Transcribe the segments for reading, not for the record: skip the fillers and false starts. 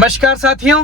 नमस्कार साथियों,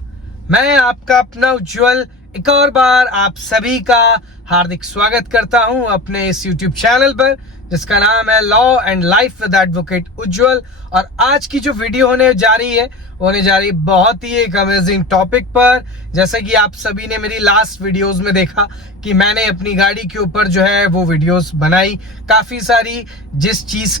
मैं आपका अपना उज्जवल एक और बार आप सभी का हार्दिक स्वागत करता हूं अपने इस YouTube चैनल पर जिसका नाम है law and life with advocate Ujjwal. और आज की जो वीडियो होने जा रही है बहुत ही एक अमेजिंग टॉपिक पर। जैसे कि आप सभी ने मेरी लास्ट वीडियोस में देखा कि मैंने अपनी गाड़ी के ऊपर जो है वो वीडियोस बनाई काफ़ी सारी, जिस चीज़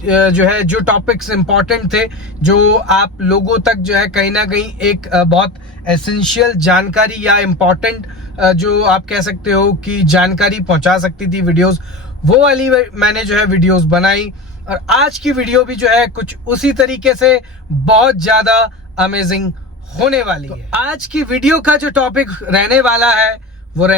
जो टॉपिक्स इंपॉर्टेंट थे, जो आप लोगों तक जो है कहीं ना कहीं एक बहुत एसेंशियल जानकारी या इम्पॉर्टेंट जो आप कह सकते हो कि जानकारी पहुंचा सकती थी वीडियोस, वो वाली मैंने जो है वीडियोस बनाई। और आज की वीडियो भी जो है कुछ उसी तरीके से बहुत ज़्यादा अमेजिंग होने वाली है। आज की वीडियो का जो टॉपिक रहने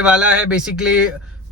वाला है बेसिकली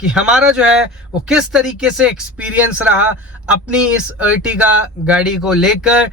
कि हमारा जो है वो किस तरीके से एक्सपीरियंस रहा अपनी इस अर्टिगा गाड़ी को लेकर,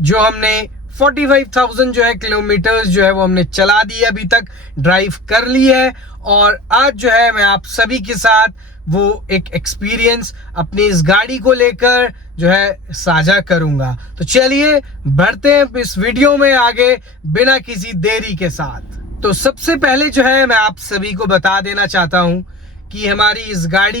जो हमने 45,000 जो है किलोमीटर्स जो है वो हमने चला दी, अभी तक ड्राइव कर ली है। और आज जो है मैं आप सभी के साथ वो एक एक्सपीरियंस अपनी इस गाड़ी को लेकर जो है साझा करूंगा। तो चलिए बढ़ते हैं इस वीडियो में आगे बिना किसी देरी के साथ। तो सबसे पहले जो है मैं आप सभी को बता देना चाहता हूं कि हमारी इस गाड़ी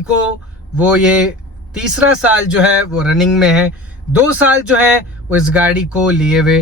को वो ये तीसरा साल जो है वो रनिंग में है। 2 साल जो है वो इस गाड़ी को लिए हुए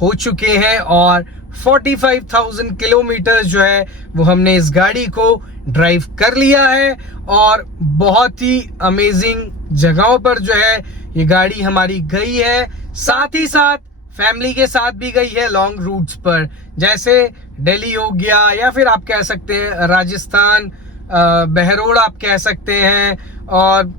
हो चुके हैं और 45,000 किलोमीटर जो है वो हमने इस गाड़ी को ड्राइव कर लिया है। और बहुत ही अमेजिंग जगहों पर जो है ये गाड़ी हमारी गई है, साथ ही साथ फैमिली के साथ भी गई है लॉन्ग रूट्स पर, जैसे दिल्ली हो गया या फिर आप कह सकते हैं राजस्थान, बहरोड आप कह सकते हैं, और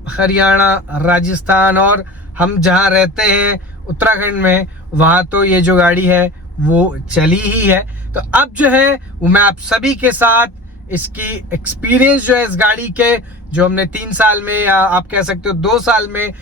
हरियाणा, राजस्थान, और हम जहाँ रहते हैं उत्तराखंड में, वहाँ तो ये जो गाड़ी है वो चली ही है। तो अब जो है वो मैं आप सभी के साथ इसकी एक्सपीरियंस जो है इस गाड़ी के, जो हमने 3 साल में या आप कह सकते हो 2 साल में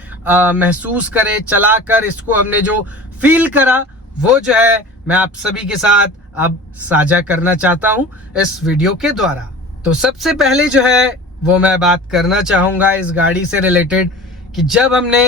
महसूस करे, चलाकर इसको हमने जो फील करा, वो जो है मैं आप सभी के साथ अब साझा करना चाहता हूँ इस वीडियो के द्वारा। तो सबसे पहले जो है वो मैं बात करना चाहूँगा इस गाड़ी से रिलेटेड कि जब हमने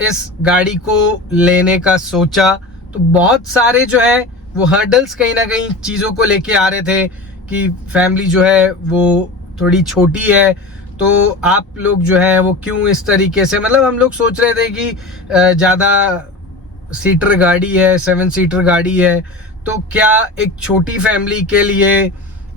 इस गाड़ी को लेने का सोचा तो बहुत सारे जो है वो हर्डल्स कहीं ना कहीं चीज़ों को लेके आ रहे थे कि फैमिली जो है वो थोड़ी छोटी है, तो आप लोग जो है वो क्यों इस तरीके से, मतलब हम लोग सोच रहे थे कि ज़्यादा सीटर गाड़ी है, 7 सीटर गाड़ी है, तो क्या एक छोटी फैमिली के लिए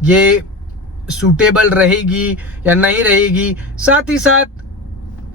ये सूटेबल रहेगी या नहीं रहेगी। साथ ही साथ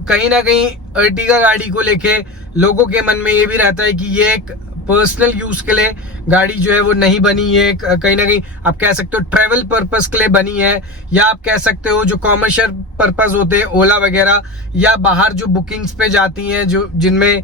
कहीं ना कहीं अर्टिगा गाड़ी को लेके लोगों के मन में ये भी रहता है कि ये एक पर्सनल यूज के लिए गाड़ी जो है वो नहीं बनी है, कहीं ना कहीं आप कह सकते हो ट्रैवल पर्पस के लिए बनी है, या आप कह सकते हो जो कॉमर्शियल पर्पस होते हैं ओला वगैरह, या बाहर जो बुकिंग्स पे जाती हैं जो जिनमें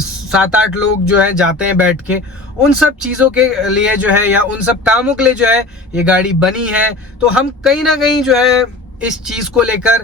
7-8 लोग जो है जाते हैं बैठ के, उन सब चीज़ों के लिए जो है या उन सब कामों के लिए जो है ये गाड़ी बनी है। तो हम कहीं ना कहीं जो है इस चीज को लेकर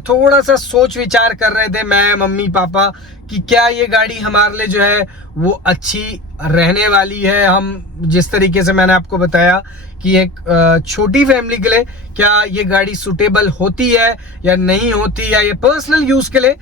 थोड़ा सा सोच विचार कर रहे थे, मैं, मम्मी, पापा, कि क्या ये गाड़ी हमारे लिए जो है वो अच्छी रहने वाली है। हम जिस तरीके से मैंने आपको बताया कि एक छोटी फैमिली के लिए क्या ये गाड़ी सूटेबल होती है या नहीं होती, या ये पर्सनल यूज के लिए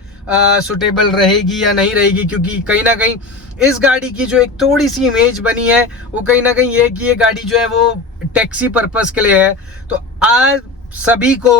सूटेबल रहेगी या नहीं रहेगी, क्योंकि कहीं ना कहीं इस गाड़ी की जो एक थोड़ी सी इमेज बनी है वो कहीं ना कहीं ये कि ये गाड़ी जो है वो टैक्सी पर्पस के लिए है। तो आज सभी को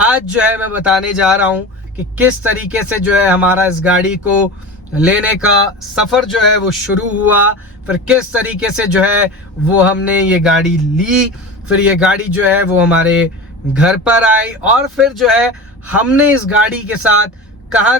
आज जो है मैं बताने जा रहा हूं कि किस तरीके से जो है हमारा इस गाड़ी को लेने का सफर जो है वो शुरू हुआ, फिर किस तरीके से जो है वो हमने ये गाड़ी ली, फिर ये गाड़ी जो है वो हमारे घर पर आई, और फिर जो है हमने इस गाड़ी के साथ कहां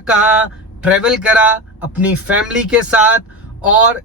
ट्रेवल करा अपनी फैमिली के साथ, और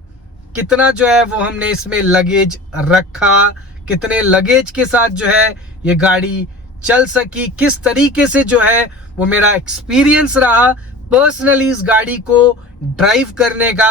कितना जो है वो हमने इसमें लगेज रखा, कितने लगेज के साथ जो है ये गाड़ी चल सकी, किस तरीके से जो है वो मेरा एक्सपीरियंस रहा पर्सनली इस गाड़ी को ड्राइव करने का।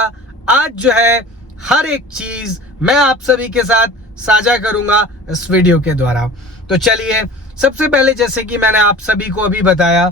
आज जो है हर एक चीज मैं आप सभी के साथ साझा करूंगा इस वीडियो के द्वारा। तो चलिए सबसे पहले, जैसे कि मैंने आप सभी को अभी बताया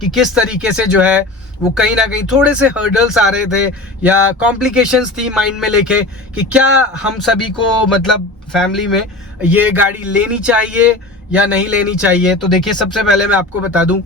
कि किस तरीके से जो है वो कहीं ना कहीं थोड़े से हर्डल्स आ रहे थे या कॉम्प्लिकेशंस थी माइंड में लेके कि क्या हम सभी को, मतलब फैमिली में, ये गाड़ी लेनी चाहिए या नहीं लेनी चाहिए। तो देखिए सबसे पहले मैं आपको बता दूं,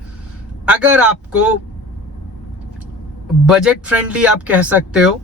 अगर आपको बजट फ्रेंडली आप कह सकते हो,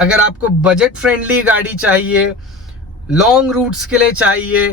अगर आपको बजट फ्रेंडली गाड़ी चाहिए, लॉन्ग रूट्स के लिए चाहिए,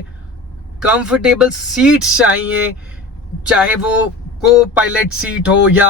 कंफर्टेबल सीट्स चाहिए, चाहे वो को पायलट सीट हो या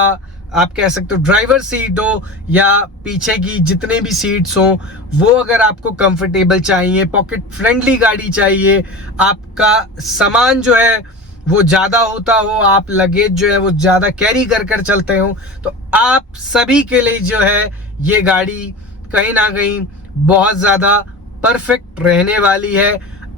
आप कह सकते हो ड्राइवर सीट हो या पीछे की जितने भी सीट्स हो, वो अगर आपको कंफर्टेबल चाहिए, पॉकेट फ्रेंडली गाड़ी चाहिए, आपका सामान जो है वो ज़्यादा होता हो, आप लगेज जो है वो ज़्यादा कैरी कर कर चलते हो, तो आप सभी के लिए जो है ये गाड़ी कहीं ना कहीं बहुत ज़्यादा परफेक्ट रहने वाली है।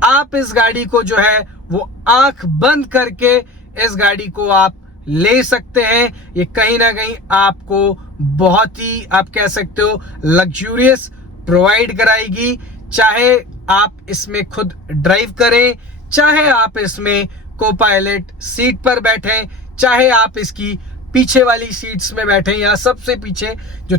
आप इस गाड़ी को जो है वो आंख बंद करके इस गाड़ी को आप ले सकते हैं। ये कहीं ना कहीं आपको बहुत ही आप कह सकते हो लग्जूरियस प्रोवाइड कराएगी, चाहे आप इसमें खुद ड्राइव करें, चाहे आप इसमें को पायलट सीट पर बैठें, चाहे आप इसकी पीछे वाली सीट्स में बैठें या सबसे पीछे जो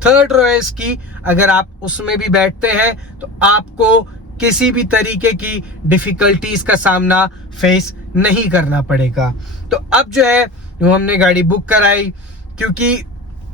थर्ड रो है इसकी, अगर आप उसमें भी बैठते हैं तो आपको किसी भी तरीके की डिफिकल्टीज का सामना फेस नहीं करना पड़ेगा। तो अब जो है वो हमने गाड़ी बुक कराई, क्योंकि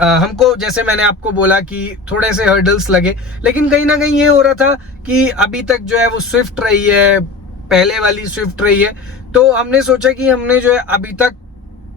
हमको जैसे मैंने आपको बोला कि थोड़े से हर्डल्स लगे, लेकिन कहीं ना कहीं ये हो रहा था कि अभी तक जो है वो स्विफ्ट रही है, पहले वाली स्विफ्ट रही है, तो हमने सोचा कि हमने जो है अभी तक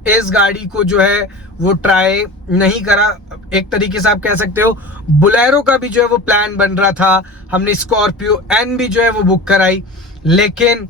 इस गाड़ी को जो है वो ट्राई नहीं करा। एक तरीके से आप कह सकते हो बुलेरो का भी जो है वो प्लान बन रहा था, हमने स्कॉर्पियो एन भी जो है वो बुक कराई, लेकिन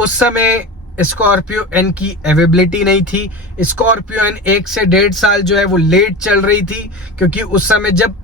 उस समय स्कॉर्पियो एन की अवेलेबिलिटी नहीं थी। स्कॉर्पियो एन 1 से 1.5 साल जो है वो लेट चल रही थी, क्योंकि उस समय जब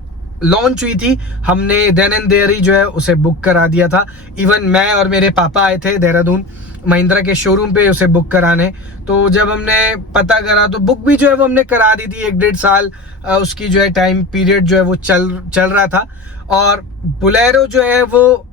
लॉन्च हुई थी हमने देन एंड देयर ही जो है उसे बुक करा दिया था। इवन मैं और मेरे पापा आए थे देहरादून महिंद्रा के शोरूम पे उसे बुक कराने, तो जब हमने पता करा तो बुक भी जो है वो हमने करा दी थी। 1-1.5 साल उसकी जो है टाइम पीरियड जो है वो चल रहा था। और बुलेरो जो है वो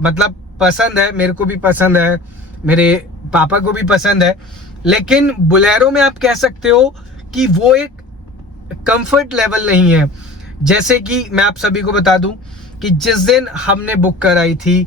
मतलब पसंद है, मेरे को भी पसंद है, मेरे पापा को भी पसंद है, लेकिन बुलेरो में आप कह सकते हो कि वो एक कंफर्ट लेवल नहीं है। जैसे कि मैं आप सभी को बता दूं कि जिस दिन हमने बुक कराई थी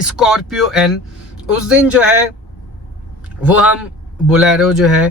स्कॉर्पियो एन, उस दिन जो है वो हम बुलेरो जो है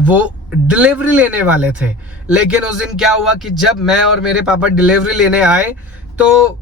वो डिलीवरी लेने वाले थे, लेकिन उस दिन क्या हुआ कि जब मैं और मेरे पापा डिलीवरी लेने आए तो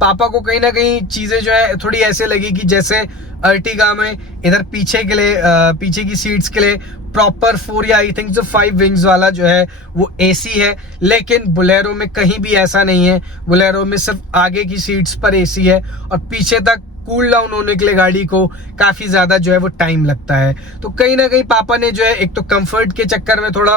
पापा को कहीं ना कहीं चीज़ें जो है थोड़ी ऐसे लगी कि जैसे अर्टिगा में इधर पीछे के लिए पीछे की सीट्स के लिए प्रॉपर 4 या आई थिंक जो 5 विंग्स वाला जो है वो एसी है, लेकिन बुलेरो में कहीं भी ऐसा नहीं है। बुलेरो में सिर्फ आगे की सीट्स पर एसी है और पीछे तक कूल डाउन होने के लिए गाड़ी को काफ़ी ज़्यादा जो है वो टाइम लगता है। तो कहीं ना कहीं पापा ने जो है एक तो कंफर्ट के चक्कर में थोड़ा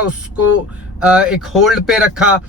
उसको एक होल्ड पे रखा,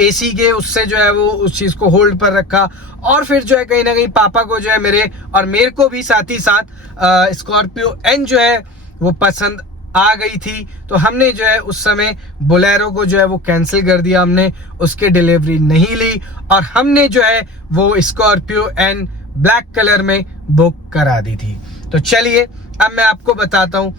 एसी के उससे जो है वो उस चीज़ को होल्ड पर रखा, और फिर जो है कहीं ना कहीं पापा को जो है मेरे को भी साथ ही साथ स्कॉर्पियो एन जो है वो पसंद आ गई थी। तो हमने जो है उस समय बोलेरो को जो है वो कैंसिल कर दिया, हमने उसके डिलीवरी नहीं ली और हमने जो है वो स्कॉर्पियो एन ब्लैक कलर में बुक करा दी थी। तो चलिए अब मैं आपको बताता हूँ,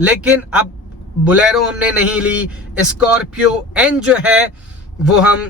लेकिन अब बोलेरो हमने नहीं ली, स्कॉर्पियो एन जो है वो हम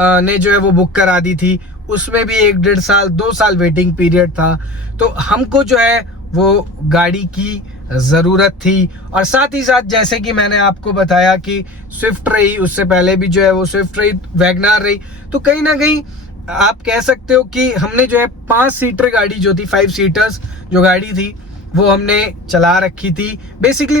ने जो है वो बुक करा दी थी। उसमें भी 1-1.5 साल 2 साल वेटिंग पीरियड था। तो हमको जो है वो गाड़ी की ज़रूरत थी, और साथ ही साथ जैसे कि मैंने आपको बताया कि स्विफ्ट रही, उससे पहले भी जो है वो स्विफ्ट रही, वैगनार रही, तो कहीं ना कहीं आप कह सकते हो कि हमने जो है 5 सीटर गाड़ी जो थी, 5 सीटर्स जो गाड़ी थी वो हमने चला रखी थी। बेसिकली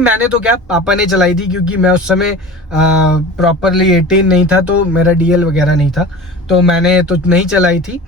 मैंने तो क्या पापा ने चलाई थी, क्योंकि मैं उस समय प्रॉपरली 18 नहीं था, तो मेरा डीएल वगैरह नहीं था, तो मैंने तो नहीं चलाई थी।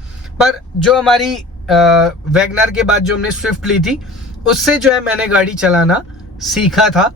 पर जो हमारी वैगनर के बाद जो हमने स्विफ्ट ली थी, उससे जो है मैंने गाड़ी चलाना सीखा था।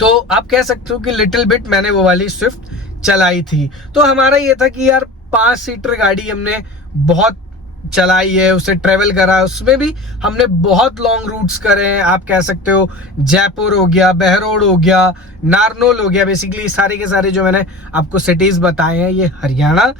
तो आप कह सकते हो कि लिटिल बिट मैंने वो वाली स्विफ्ट चलाई थी। तो हमारा ये था कि यार 5 सीटर गाड़ी हमने बहुत चलाई है, उसे ट्रेवल करा, उसमें भी हमने बहुत लॉन्ग रूट्स करे हैं। आप कह सकते हो जयपुर हो गया, बहरोड हो गया, नारनौल हो गया, बेसिकली सारे के सारे जो मैंने आपको सिटीज़ बताए हैं ये हरियाणा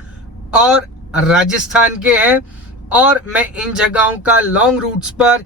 और राजस्थान के हैं। और मैं इन जगहों का लॉन्ग रूट्स पर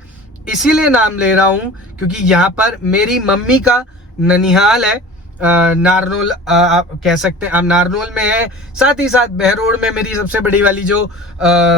इसीलिए नाम ले रहा हूँ क्योंकि यहाँ पर मेरी मम्मी का ननिहाल है, नारनौल कह सकते हैं, आप नारनौल में है। साथ ही साथ बहरोड में मेरी सबसे बड़ी वाली जो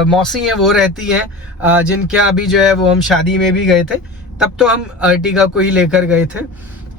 मौसी हैं वो रहती हैं, जिनके अभी जो है वो हम शादी में भी गए थे, तब तो हम अर्टिगा को ही लेकर गए थे।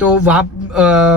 तो वहाँ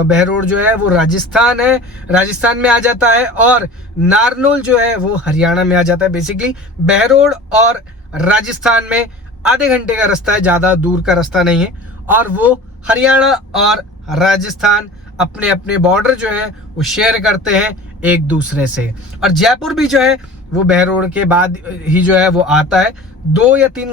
बहरोड जो है वो राजस्थान है, राजस्थान में आ जाता है, और नारनौल जो है वो हरियाणा में आ जाता है। बेसिकली बहरोड और राजस्थान में आधे घंटे का रास्ता है, ज़्यादा दूर का रास्ता नहीं है। और वो हरियाणा और राजस्थान अपने अपने बॉर्डर जो है वो शेयर करते हैं एक दूसरे से। और जयपुर भी जो है वो बहरोड के बाद ही जो है वो आता है। 2 या 3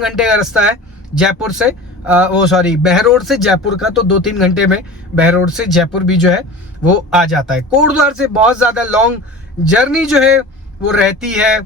घंटे का रास्ता है जयपुर से, बहरोड से जयपुर का, तो 2-3 घंटे में बहरोड से जयपुर भी जो है वो आ जाता है। कोटद्वार से बहुत ज़्यादा लॉन्ग जर्नी जो है वो रहती है,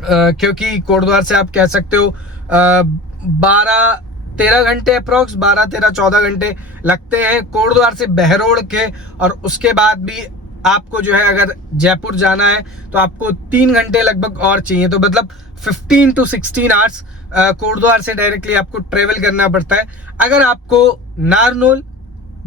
क्योंकि कोटद्वार से आप कह सकते हो 12-13 घंटे अप्रॉक्स, 12-13-14 घंटे लगते हैं कोटद्वार से बहरोड के। और उसके बाद भी आपको जो है अगर जयपुर जाना है तो आपको 3 घंटे लगभग और चाहिए, तो मतलब 15 to 16 आवर्स कोटद्वार से डायरेक्टली आपको ट्रेवल करना पड़ता है अगर आपको नारनौल,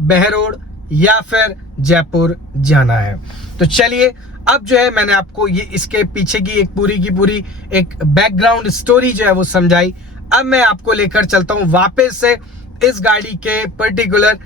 बहरोड या फिर जयपुर जाना है। तो चलिए, अब जो है मैंने आपको ये इसके पीछे की पूरी की पूरी एक बैकग्राउंड स्टोरी जो है वो समझाई। अब मैं आपको लेकर चलता हूँ वापस से इस गाड़ी के पर्टिकुलर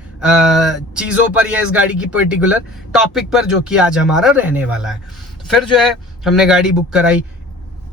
चीज़ों पर, या इस गाड़ी की पर्टिकुलर टॉपिक पर, जो कि आज हमारा रहने वाला है। तो फिर जो है हमने गाड़ी बुक कराई,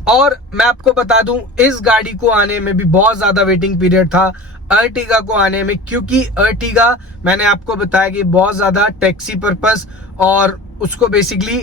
और मैं आपको बता दूं इस गाड़ी को आने में भी बहुत ज़्यादा वेटिंग पीरियड था अर्टिगा को आने में, क्योंकि अर्टिगा मैंने आपको बताया कि बहुत ज़्यादा टैक्सी पर्पस, और उसको बेसिकली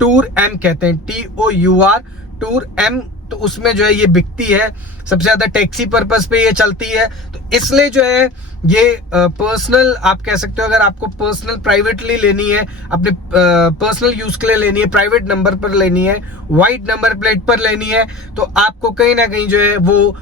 टूर एम कहते हैं, TOUR, टूर एम, तो उसमें जो है ये बिकती है, सबसे ज़्यादा टैक्सी पर्पस पे ये चलती है। तो इसलिए जो है ये पर्सनल आप कह सकते हो, अगर आपको पर्सनल प्राइवेटली लेनी है, अपने पर्सनल यूज़ के लिए लेनी है, प्राइवेट नंबर पर लेनी है, वाइट नंबर प्लेट पर लेनी है, तो आपको कहीं ना कहीं जो है वो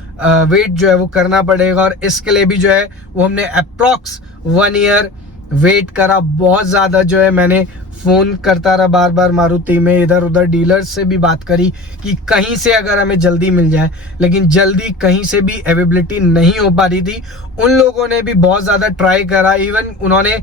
वेट जो है वो करना पड़ेगा। और इसके लिए भी जो है वो हमने अप्रॉक्स 1 ईयर वेट करा। बहुत ज़्यादा जो है मैंने फ़ोन करता रहा बार बार मारुति में, इधर उधर डीलर्स से भी बात करी कि कहीं से अगर हमें जल्दी मिल जाए, लेकिन जल्दी कहीं से भी अवेलेबिलिटी नहीं हो पा रही थी। उन लोगों ने भी बहुत ज़्यादा ट्राई करा, इवन उन्होंने,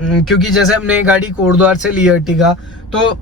क्योंकि जैसे हमने गाड़ी कोटद्वार से ली अर्टिगा, तो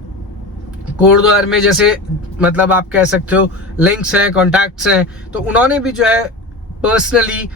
कोटद्वार में जैसे मतलब आप कह सकते हो लिंक्स हैं, कॉन्टैक्ट्स हैं, तो उन्होंने भी जो है पर्सनली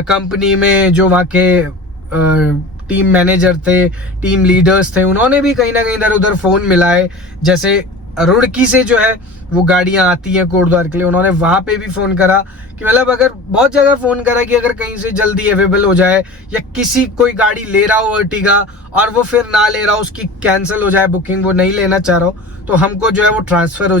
कंपनी में जो वहाँ के टीम मैनेजर थे, टीम लीडर्स थे, उन्होंने भी कहीं ना कहीं इधर उधर फ़ोन मिलाए। जैसे रुड़की से जो है वो गाड़ियाँ आती हैं कोटद्वार के लिए, उन्होंने वहाँ पे भी फ़ोन करा कि मतलब अगर बहुत जगह फ़ोन करा कि अगर कहीं से जल्दी अवेलेबल हो जाए, या किसी कोई गाड़ी ले रहा हो अर्टिगा और वो फिर ना ले रहा हो, उसकी कैंसिल हो जाए बुकिंग, वो नहीं लेना चाह रहा हो, तो हमको जो है वो ट्रांसफ़र हो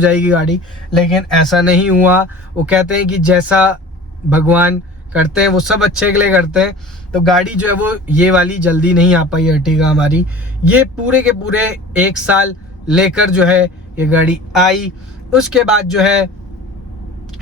जाएगी गाड़ी। लेकिन ऐसा नहीं हुआ। वो कहते हैं कि जैसा भगवान करते हैं वो सब अच्छे के लिए करते हैं। तो गाड़ी जो है वो ये वाली जल्दी नहीं आ पाई अर्टिगा हमारी। ये पूरे के पूरे 1 साल लेकर जो है ये गाड़ी आई। उसके बाद जो है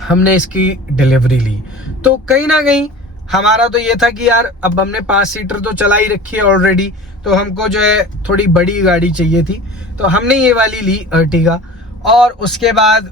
हमने इसकी डिलीवरी ली। तो कहीं ना कहीं हमारा तो ये था कि यार अब हमने 5 सीटर तो चला ही रखी है ऑलरेडी, तो हमको जो है थोड़ी बड़ी गाड़ी चाहिए थी, तो हमने ये वाली ली अर्टिगा। और उसके बाद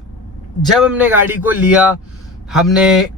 जब हमने गाड़ी को लिया, हमने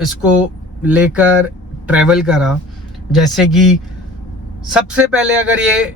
इसको लेकर ट्रैवल करा। जैसे कि सबसे पहले अगर ये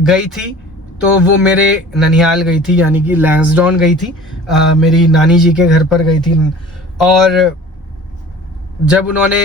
गई थी तो वो मेरे ननिहाल गई थी, यानी कि लैंसडाउन गई थी, मेरी नानी जी के घर पर गई थी। और जब उन्होंने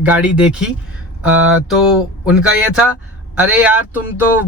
गाड़ी देखी तो उनका ये था, अरे यार तुम तो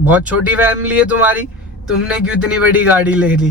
बहुत छोटी फैमिली है तुम्हारी, तुमने क्यों इतनी बड़ी गाड़ी ले ली।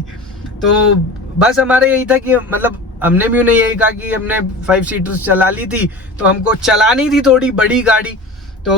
तो बस हमारा यही था कि मतलब हमने भी उन्हें यही कहा कि हमने 5 सीटर्स चला ली थी, तो हमको चलानी थी थोड़ी बड़ी गाड़ी। तो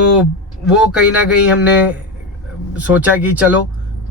वो कहीं ना कहीं हमने सोचा कि चलो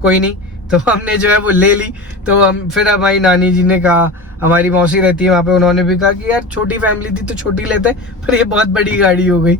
कोई नहीं, तो हमने जो है वो ले ली। तो हम फिर हमारी नानी जी ने कहा, हमारी मौसी रहती है वहाँ पे, उन्होंने भी कहा कि यार छोटी फैमिली थी तो छोटी लेते, पर ये बहुत बड़ी गाड़ी हो गई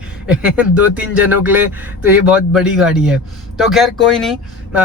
2-3 जनों के लिए, तो ये बहुत बड़ी गाड़ी है। तो खैर कोई नहीं,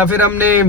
फिर हमने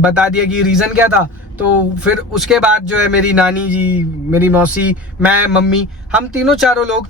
बता दिया कि रीज़न क्या था। तो फिर उसके बाद जो है मेरी नानी जी, मेरी मौसी, मैं, मम्मी, हम तीनों चारों लोग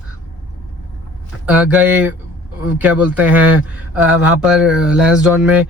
गए, क्या बोलते हैं वहाँ पर लैंसडाउन में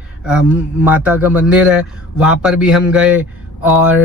माता का मंदिर है, वहाँ पर भी हम गए। और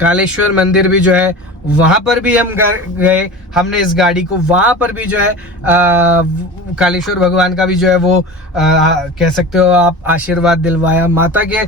कालेश्वर मंदिर भी जो है वहाँ पर भी हम गए। हमने इस गाड़ी को वहाँ पर भी जो है कालेश्वर भगवान का भी जो है वो कह सकते हो आप आशीर्वाद दिलवाया। माता के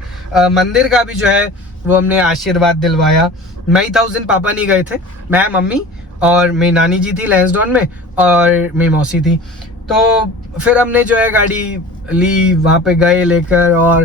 मंदिर का भी जो है वो हमने आशीर्वाद दिलवाया। मैं ही था उस दिन, पापा नहीं गए थे, मैं, मम्मी और मेरी नानी जी थी लैंसडाउन में, और मेरी मौसी थी। तो फिर हमने जो है गाड़ी ली, वहाँ पे गए लेकर और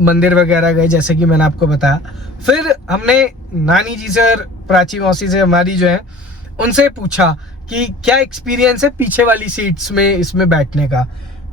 मंदिर वगैरह गए जैसे कि मैंने आपको बताया। फिर हमने नानी जी से और प्राची मौसी से हमारी जो है उनसे पूछा कि क्या एक्सपीरियंस है पीछे वाली सीट्स में इसमें बैठने का।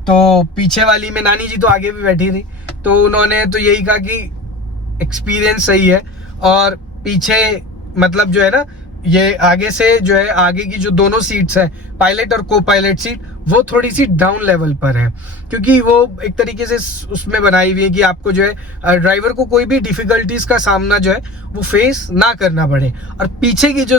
तो पीछे वाली में नानी जी तो आगे भी बैठी थी, तो उन्होंने तो यही कहा कि एक्सपीरियंस सही है, और पीछे मतलब जो है ना ये आगे से जो है आगे की जो दोनों सीट्स हैं, पायलट और को पायलट सीट, वो थोड़ी सी डाउन लेवल पर है, क्योंकि वो एक तरीके से उसमें बनाई हुई है कि आपको जो है ड्राइवर को कोई भी डिफिकल्टीज का सामना जो है वो फेस ना करना पड़े। और पीछे की जो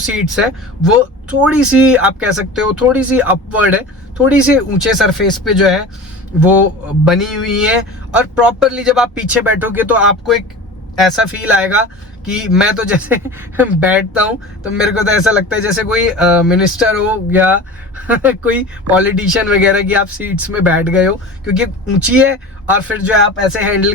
सीट्स है वो थोड़ी सी आप कह सकते हो थोड़ी सी अपवर्ड है, थोड़ी सी ऊंचे सरफेस पे जो है वो बनी हुई है। और प्रॉपरली जब आप पीछे बैठोगे तो आपको एक ऐसा फील आएगा कि मैं तो जैसे बैठता हूँ तो मेरे को तो ऐसा लगता है जैसे कोई मिनिस्टर हो या कोई पॉलिटिशियन वगैरह की आप सीट्स में बैठ गए हो, क्योंकि ऊंची है और फिर जो है आप ऐसे हैंडल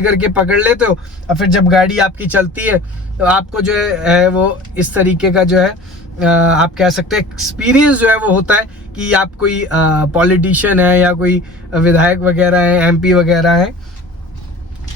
करके पकड़ लेते हो, और फिर जब गाड़ी आपकी चलती है तो आपको जो है वो इस तरीके का जो है आप कह सकते हैं एक्सपीरियंस जो है वो होता है कि आप कोई पॉलिटिशियन है या कोई विधायक वगैरह है, MP वगैरह है,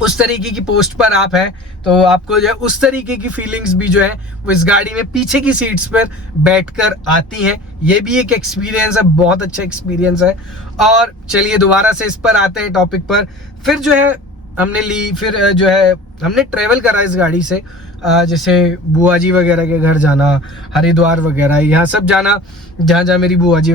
उस तरीके की पोस्ट पर आप हैं, तो आपको जो है उस तरीके की फीलिंग्स भी जो है वो इस गाड़ी में पीछे की सीट्स पर बैठकर आती हैं। ये भी एक एक्सपीरियंस है, बहुत अच्छा एक्सपीरियंस है। और चलिए दोबारा से इस पर आते हैं टॉपिक पर। फिर जो है हमने ली, फिर जो है हमने ट्रेवल करा इस गाड़ी से, जैसे बुआ जी वगैरह के घर जाना, हरिद्वार वगैरह, यहाँ सब जाना जहाँ जहाँ मेरी बुआ जी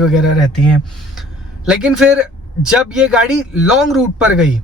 वगैरह रहती हैं। लेकिन फिर जब ये गाड़ी लॉन्ग रूट पर गई,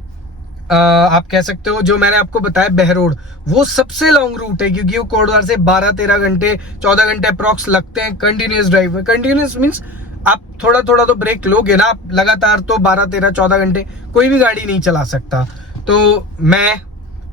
आप कह सकते हो जो मैंने आपको बताया बहरोड, वो सबसे लॉन्ग रूट है, क्योंकि वो कोटद्वार से 12-13 घंटे 14 घंटे अप्रॉक्स लगते हैं कंटिन्यूस ड्राइव में। कंटिन्यूस मीन्स आप थोड़ा थोड़ा तो ब्रेक लोगे ना, आप लगातार तो 12-13-14 घंटे कोई भी गाड़ी नहीं चला सकता। तो मैं,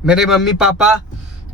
मेरे मम्मी पापा,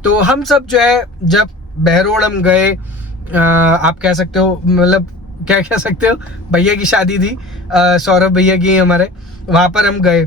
तो हम सब जो है जब बहरोड हम गए, आप कह सकते हो मतलब क्या कह सकते हो, भैया की शादी थी, सौरभ भैया की हमारे, वहाँ पर हम गए।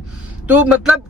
तो मतलब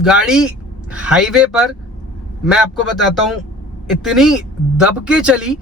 गाड़ी हाईवे पर मैं आपको बताता हूँ इतनी दब के चली,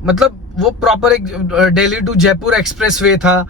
मतलब वो प्रॉपर एक Delhi to Jaipur expressway था।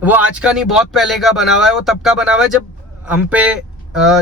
वो आज का नहीं, बहुत पहले का बना हुआ है, वो तब का बना हुआ है जब हम पे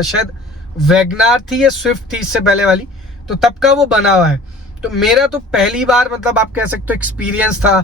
शायद वैगनार थी या स्विफ्ट थी इससे पहले वाली, तो तब का वो बना हुआ है। तो मेरा तो पहली बार मतलब आप कह सकते हो एक्सपीरियंस था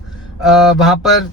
वहाँ पर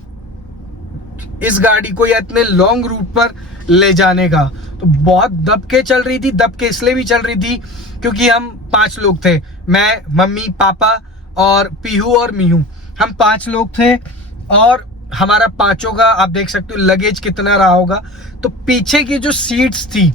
इस गाड़ी को या इतने लॉन्ग रूट पर ले जाने का। तो बहुत दब के चल रही थी, दब के इसलिए भी चल रही थी क्योंकि हम 5 लोग थे, मैं, मम्मी, पापा और पीहू और मीहू, हम 5 लोग थे। और हमारा पांचों का आप देख सकते हो लगेज कितना रहा होगा। तो पीछे की जो सीट्स थी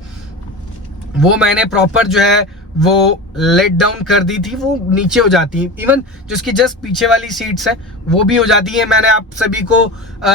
वो मैंने प्रॉपर जो है वो लेट डाउन कर दी थी, वो नीचे हो जाती है। इवन जिसकी जस्ट पीछे वाली सीट्स है वो भी हो जाती है। मैंने आप सभी को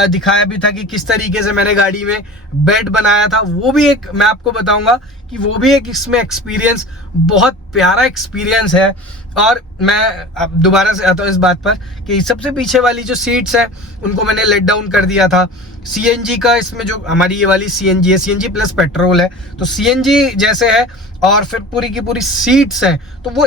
दिखाया भी था कि किस तरीके से मैंने गाड़ी में बेड बनाया था, वो भी एक मैं आपको बताऊंगा कि वो भी एक इसमें एक्सपीरियंस, बहुत प्यारा एक्सपीरियंस है। और मैं अब दोबारा से आता हूँ इस बात पर कि सबसे पीछे वाली जो सीट्स है उनको मैंने लेट डाउन कर दिया था। CNG का इसमें जो हमारी ये वाली CNG है, CNG प्लस पेट्रोल है, तो CNG जैसे है, और फिर पूरी की पूरी सीट्स हैं तो वो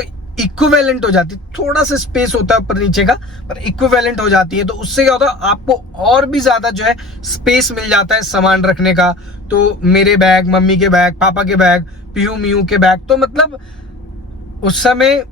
इक्विवेलेंट हो जाती है। थोड़ा सा स्पेस होता है ऊपर नीचे का, पर इक्विवेलेंट हो जाती है। तो उससे क्या होता है, आपको और भी ज्यादा जो है स्पेस मिल जाता है सामान रखने का। तो मेरे बैग, मम्मी के बैग, पापा के बैग, पीहू मीहू के बैग, तो मतलब उस समय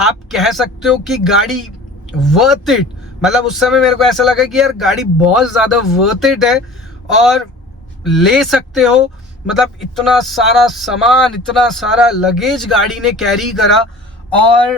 आप कह सकते हो कि गाड़ी वर्थ इट। मतलब उस समय मेरे को ऐसा लगा कि यार गाड़ी बहुत ज्यादा वर्थ इट है और ले सकते हो। मतलब इतना सारा सामान, इतना सारा लगेज गाड़ी ने कैरी करा और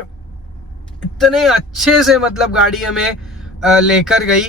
इतने अच्छे से मतलब गाड़ी हमें लेकर गई।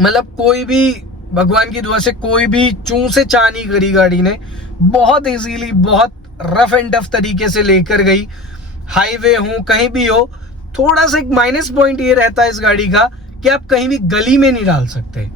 मतलब कोई भी, भगवान की दुआ से कोई भी चूं से चा नहीं करी गाड़ी ने, बहुत इजीली, बहुत रफ एंड टफ तरीके से लेकर गई। हाईवे हो, कहीं भी हो, थोड़ा सा एक माइनस पॉइंट ये रहता है इस गाड़ी का कि आप कहीं भी गली में नहीं डाल सकते,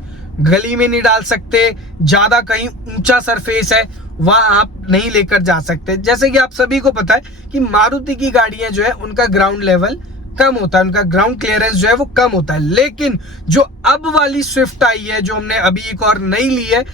गली में नहीं डाल सकते, ज्यादा कहीं ऊंचा सरफेस है वहां आप नहीं लेकर जा सकते। जैसे कि आप सभी को पता है कि मारुति की गाड़ियां जो है उनका ग्राउंड लेवल कम होता है, उनका ग्राउंड क्लियरेंस जो है वो कम होता है। लेकिन जो अब वाली स्विफ्ट आई है, जो हमने अभी एक और नई ली है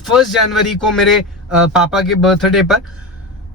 1 जनवरी को मेरे पापा के बर्थडे पर,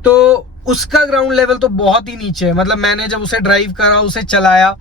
तो उसका ग्राउंड लेवल तो बहुत ही नीचे है। मतलब मैंने जब उसे ड्राइव करा, उसे चलाया,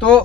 तो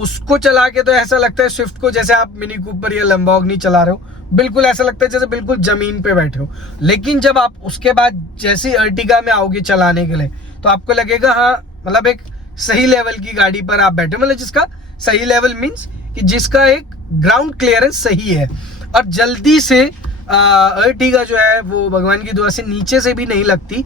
उसको चला के तो ऐसा लगता है स्विफ्ट को जैसे आप मिनी कूपर या लंबोर्गिनी चला रहे हो, बिल्कुल ऐसा लगता है जैसे बिल्कुल जमीन पे बैठे हो। लेकिन जब आप उसके बाद जैसे अर्टिगा में आओगे चलाने के लिए, तो आपको लगेगा हाँ मतलब एक सही लेवल की गाड़ी पर आप बैठे, मतलब जिसका सही लेवल मीन्स कि जिसका एक ग्राउंड क्लियरेंस सही है। और जल्दी से अर्टिगा जो है वो भगवान की दुआ से नीचे से भी नहीं लगती।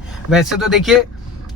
वैसे तो देखिए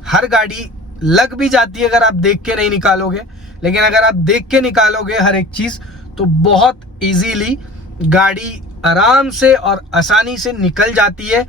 हर गाड़ी लग भी जाती है अगर आप देख के नहीं निकालोगे, लेकिन अगर आप देख के निकालोगे हर एक चीज तो बहुत इजीली गाड़ी आराम से और आसानी से निकल जाती है।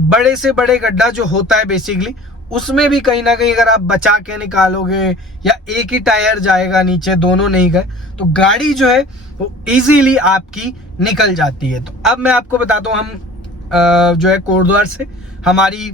बड़े से बड़े गड्ढा जो होता है बेसिकली उसमें भी कहीं ना कहीं अगर आप बचा के निकालोगे या एक ही टायर जाएगा नीचे, दोनों नहीं गए, तो गाड़ी जो है वो इजीली आपकी निकल जाती है। तो अब मैं आपको बताता हूँ, हम जो है कोटद्वार से हमारी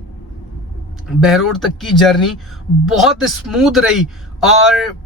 बहरोड तक की जर्नी बहुत स्मूथ रही। और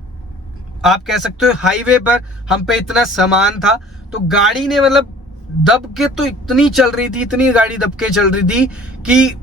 आप कह सकते हो हाईवे पर हम पे इतना सामान था तो गाड़ी ने मतलब दब के तो इतनी चल रही थी, इतनी गाड़ी दब के चल रही थी कि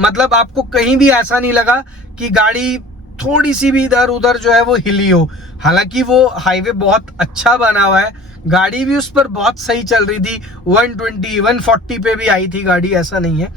मतलब आपको कहीं भी ऐसा नहीं लगा कि गाड़ी थोड़ी सी भी इधर उधर जो है वो हिली हो। हालांकि वो हाईवे बहुत अच्छा बना हुआ है, गाड़ी भी उस पर बहुत सही चल रही थी, 120 140 पे भी आई थी गाड़ी, ऐसा नहीं है।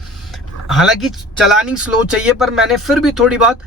हालांकि चलानी स्लो चाहिए, पर मैंने फिर भी थोड़ी बहुत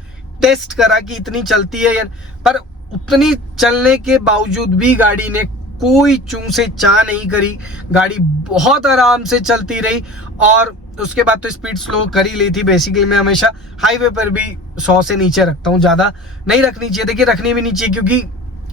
टेस्ट करा कि इतनी चलती है यार, पर उतनी चलने के बावजूद भी गाड़ी ने कोई चूं से चा नहीं करी, गाड़ी बहुत आराम से चलती रही। और उसके बाद तो स्पीड स्लो कर ही ली थी। बेसिकली मैं हमेशा हाईवे पर भी 100 से नीचे रखता हूँ, ज़्यादा नहीं रखनी चाहिए। देखिए रखनी भी नहीं चाहिए क्योंकि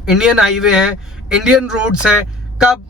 इंडियन हाईवे है, इंडियन रोड्स है, कब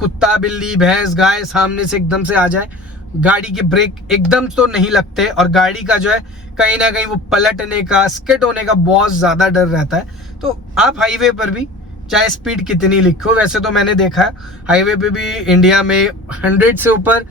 कुत्ता बिल्ली भैंस गाय सामने से एकदम से आ जाए, गाड़ी के ब्रेक एकदम तो नहीं लगते और गाड़ी का जो है कहीं ना कहीं वो पलटने का, स्किड होने का बहुत ज़्यादा डर रहता है। तो आप हाईवे पर भी चाहे स्पीड कितनी लिखो, वैसे तो मैंने देखा है हाईवे पे भी इंडिया में 100 से ऊपर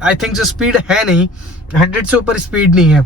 आई थिंक जो स्पीड है नहीं, 100 से ऊपर स्पीड नहीं है।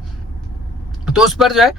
तो उस पर जो है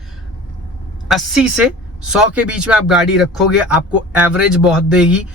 80 से 100 के बीच में आप गाड़ी रखोगे, आपको एवरेज बहुत देगी।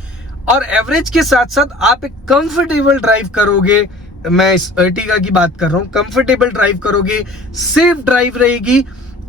और एवरेज के साथ साथ आप एक कंफर्टेबल ड्राइव करोगे, मैं इस अर्टिगा की बात कर रहा हूँ, कंफर्टेबल ड्राइव करोगे, सेफ ड्राइव रहेगी।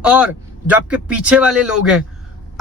और जो आपके पीछे वाले लोग हैं,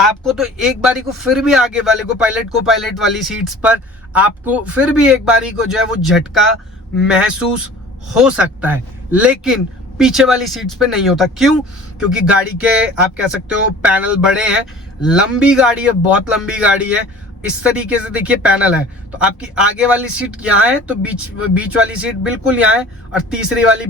आपको तो एक बारी को फिर भी आगे वाले को पायलट वाली सीट्स पर आपको फिर भी एक बारी को जो है वो झटका महसूस हो सकता है, लेकिन पीछे वाली सीट्स पे नहीं होता। क्यों? क्योंकि गाड़ी के आप कह सकते हो पैनल बड़े हैं, लंबी गाड़ी है, बहुत लंबी गाड़ी है। इस तरीके से देखिए पैनल है, तो आपकी आगे वाली सीट यहाँ है, तो बीच वाली सीट बिल्कुल यहाँ है और तीसरी वाली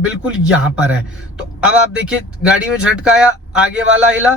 बिल्कुल यहाँ पर है। तो अब आप देखिए गाड़ी में झटकाया, आगे वाला हिला,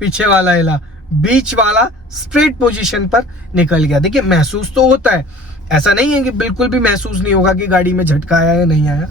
पीछे वाला हिला, बीच वाला स्ट्रेट पोजीशन पर निकल गया। देखिए महसूस तो होता है, ऐसा नहीं है कि बिल्कुल भी महसूस नहीं होगा कि गाड़ी में झटका आया या नहीं आया।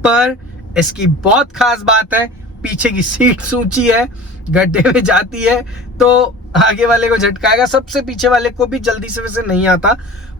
पर इसकी बहुत खास बात है, पीछे की सीट ऊंची है, गड्ढे में जाती है तो आगे वाले को झटकाएगा, सबसे पीछे वाले को भी जल्दी से वैसे नहीं आता।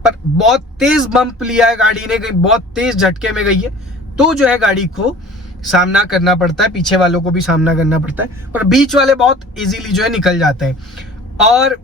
पर बहुत तेज बम्प लिया है गाड़ी ने, कहीं बहुत तेज झटके में गई है, तो जो है गाड़ी को सामना करना पड़ता है, पीछे वालों को भी सामना करना पड़ता है। पर बीच वाले बहुत इजीली जो है निकल जाते हैं। और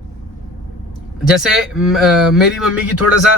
जैसे मेरी मम्मी की थोड़ा सा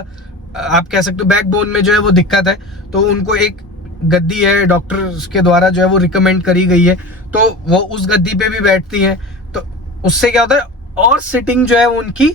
आप कह सकते हो बैकबोन में जो है वो दिक्कत है, तो उनको एक गद्दी है डॉक्टर के द्वारा जो है वो रिकमेंड करी गई है, तो वो उस गद्दी पे भी बैठती हैं। तो उससे क्या होता है और सीटिंग जो है वो उनकी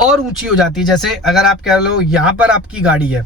और ऊंची हो जाती है। जैसे अगर आप कह लो यहाँ पर आपकी गाड़ी है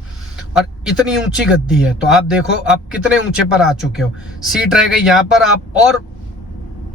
और इतनी ऊंची गद्दी है, तो आप देखो आप कितने ऊंचे पर आ चुके हो, सीट रह गई यहाँ पर, आप और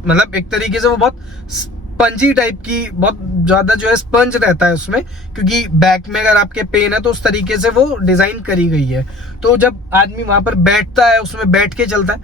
मतलब एक तरीके से वो बहुत स्पंजी टाइप की, बहुत ज्यादा जो है स्पंज रहता है उसमें, क्योंकि बैक में अगर आपके पेन है तो उस तरीके से वो डिजाइन करी गई है। तो जब आदमी वहां पर बैठता है, उसमें बैठ के चलता है,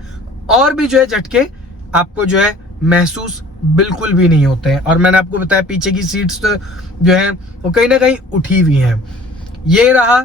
और भी जो है झटके आपको जो है महसूस बिल्कुल भी नहीं होते हैं। और मैंने आपको बताया पीछे की सीट्स तो जो है वो कहीं ना कहीं उठी हुई हैं। ये रहा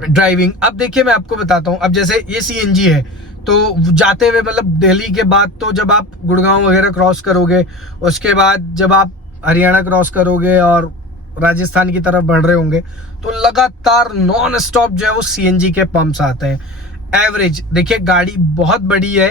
ड्राइविंग। अब देखिए मैं आपको बताता हूँ, अब जैसे ये सीएनजी है, तो जाते हुए मतलब दिल्ली के बाद तो जब आप गुड़गांव वगैरह क्रॉस करोगे, उसके बाद जब आप हरियाणा क्रॉस करोगे और राजस्थान की तरफ बढ़ रहे होंगे, तो लगातार नॉन स्टॉप जो है वो सीएनजी के पंप्स आते हैं। एवरेज देखिए गाड़ी बहुत बड़ी है,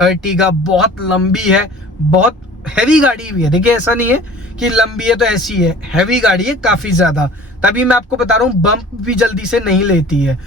अर्टिगा बहुत लंबी है, बहुत हैवी गाड़ी भी है। देखिए ऐसा नहीं है कि लंबी है तो ऐसी है, हैवी गाड़ी है काफी ज्यादा, तभी मैं आपको बता रहा हूँ बम्प भी जल्दी से नहीं लेती है।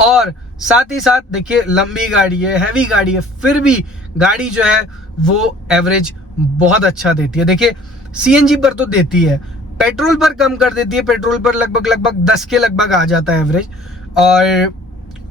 और साथ ही साथ देखिए लंबी गाड़ी है, हैवी गाड़ी है, फिर भी गाड़ी जो है वो एवरेज बहुत अच्छा देती है। देखिए सीएनजी पर तो देती है, पेट्रोल पर कम कर देती है, पेट्रोल पर लगभग 10 के लगभग आ जाता है एवरेज। और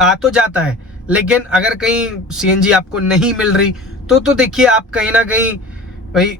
आ तो जाता है, लेकिन अगर कहीं सीएनजी आपको नहीं मिल रही तो देखिए आप कहीं ना कहीं भाई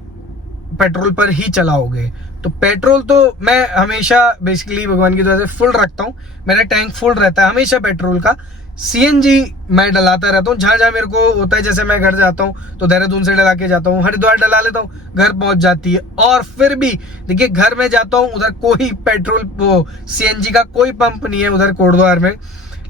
पेट्रोल पर ही चलाओगे। तो पेट्रोल तो मैं हमेशा बेसिकली भगवान की दुआ से फुल रखता हूँ, मेरा टैंक फुल रहता है हमेशा पेट्रोल का। सीएनजी मैं डलाता रहता हूँ जहाँ जहाँ मेरे को होता है, जैसे मैं घर जाता हूँ तो देहरादून से डला के जाता हूँ, हरिद्वार डला लेता हूँ, घर पहुंच जाती है। और फिर भी देखिए घर में जाता हूँ, उधर कोई पेट्रोल वो सीएनजी का कोई पंप नहीं है उधर कोटद्वार में।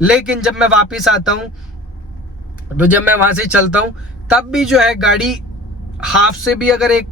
लेकिन जब मैं वापिस आता हूँ तो जब मैं वहां से चलता हूँ तब भी जो है गाड़ी हाफ से भी अगर एक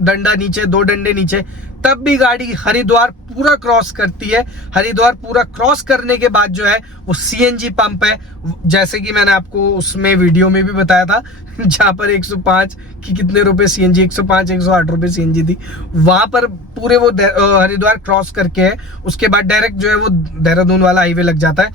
डंडा नीचे, 2 डंडे नीचे, तब भी गाड़ी हरिद्वार पूरा क्रॉस करती है। हरिद्वार पूरा क्रॉस करने के बाद जो है वो सीएनजी पंप है, जैसे कि मैंने आपको उसमें वीडियो में भी बताया था जहां पर 105 की कितने रुपए सीएनजी, 105 108 रुपए सीएनजी थी। वहां पर पूरे वो हरिद्वार क्रॉस करके है, उसके बाद डायरेक्ट जो है वो देहरादून वाला हाईवे लग जाता है,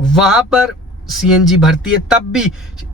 वहां पर सीएनजी भरती है। तब भी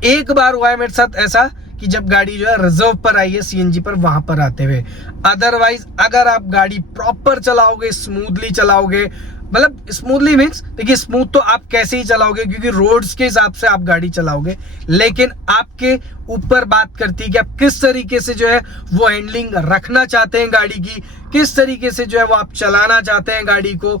एक बार हुआ है मेरे साथ ऐसा कि जब गाड़ी जो है रिजर्व पर आई है सीएनजी पर, वहां पर आते हुए। अदरवाइज अगर आप गाड़ी प्रॉपर चलाओगे, स्मूथली चलाओगे, मतलब स्मूथली मीन्स देखिए स्मूथ तो आप कैसे ही चलाओगे क्योंकि रोड्स के हिसाब से आप गाड़ी चलाओगे, लेकिन आपके ऊपर बात करती है कि आप किस तरीके से जो है वो हैंडलिंग रखना चाहते हैं गाड़ी की, किस तरीके से जो है वो आप चलाना चाहते हैं गाड़ी को,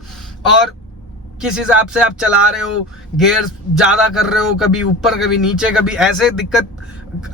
और किस हिसाब से आप चला रहे हो, गियर ज्यादा कर रहे हो, कभी ऊपर कभी नीचे, कभी ऐसे दिक्कत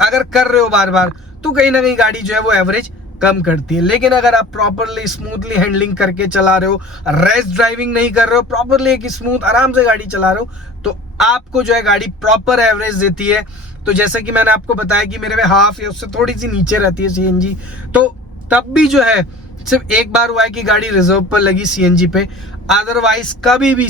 अगर कर रहे हो बार बार, तो कहीं ना कहीं गाड़ी जो है वो एवरेज कम करती है। लेकिन अगर आप प्रॉपरली स्मूथली हैंडलिंग करके चला रहे हो, रेस ड्राइविंग नहीं कर रहे हो, प्रॉपरली एक स्मूथ आराम से गाड़ी चला रहे हो, तो आपको जो है गाड़ी प्रॉपर एवरेज देती है। तो जैसे कि मैंने आपको बताया कि मेरे में हाफ या उससे थोड़ी सी नीचे रहती है सीएनजी, तो तब भी जो है सिर्फ एक बार हुआ है कि गाड़ी रिजर्व पर लगी सीएनजी पे, अदरवाइज कभी भी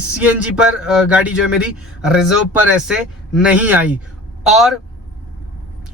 सीएनजी पर गाड़ी जो है मेरी रिजर्व पर ऐसे नहीं आई। और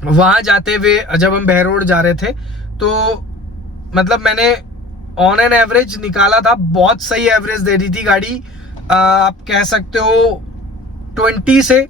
वहां जाते हुए जब हम बहरोड जा रहे थे तो मतलब मैंने ऑन एन एवरेज निकाला था, बहुत सही एवरेज दे रही थी गाड़ी। आप कह सकते हो 20 से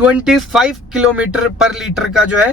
25 किलोमीटर पर लीटर का जो है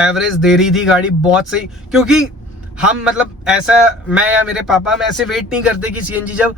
एवरेज दे रही थी गाड़ी, बहुत सही। क्योंकि हम मतलब ऐसा, मैं या मेरे पापा हम ऐसे वेट नहीं करते कि सीएनजी जब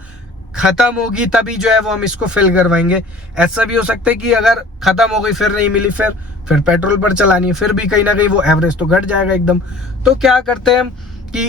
खत्म होगी तभी जो है वो हम इसको फिल करवाएंगे। ऐसा भी हो सकता है कि अगर खत्म हो गई फिर नहीं मिली, फिर पेट्रोल पर चलानी है, फिर भी कहीं ना कहीं वो एवरेज तो घट जाएगा एकदम। तो क्या करते हैं हम कि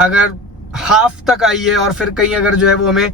अगर हाफ तक आई है और फिर कहीं अगर जो है वो हमें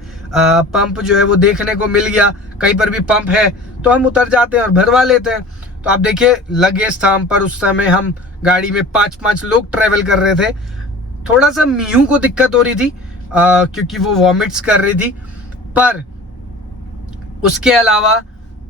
पंप जो है वो देखने को मिल गया, कहीं पर भी पंप है, तो हम उतर जाते हैं और भरवा लेते हैं। तो आप देखिए लगेज था हम पर, उस समय हम गाड़ी में 5-5 लोग ट्रेवल कर रहे थे। थोड़ा सा मीहू को दिक्कत हो रही थी क्योंकि वो वॉमिट्स कर रही थी, पर उसके अलावा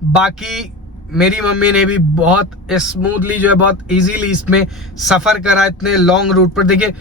बाकी मेरी मम्मी ने भी बहुत स्मूथली जो है बहुत इजीली इसमें सफर करा इतने लॉन्ग रूट पर। देखिए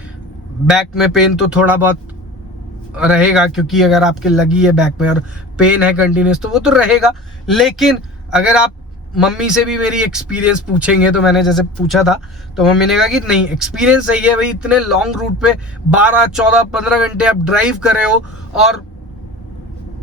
बैक में पेन तो थोड़ा बहुत रहेगा क्योंकि अगर आपके लगी है बैक में और पेन है कंटिन्यूस तो वो तो रहेगा, लेकिन अगर आप मम्मी से भी मेरी एक्सपीरियंस पूछेंगे, तो मैंने जैसे पूछा था तो मम्मी ने कहा कि नहीं एक्सपीरियंस सही है भाई, इतने लॉन्ग रूट पे 12, 14, 15 घंटे आप ड्राइव कर रहे हो। और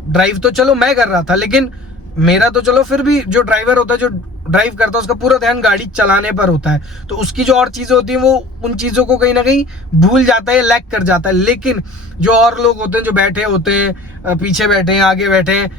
ड्राइव तो चलो मैं कर रहा था, लेकिन मेरा तो चलो फिर भी जो ड्राइवर होता है, जो ड्राइव करता है, उसका पूरा ध्यान गाड़ी चलाने पर होता है, तो उसकी जो और चीजें होती हैं वो उन चीजों को कहीं ना कहीं भूल जाता है, लैग कर जाता है। लेकिन जो और लोग होते हैं जो बैठे होते हैं, पीछे बैठे हैं, आगे बैठे हैं,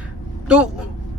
तो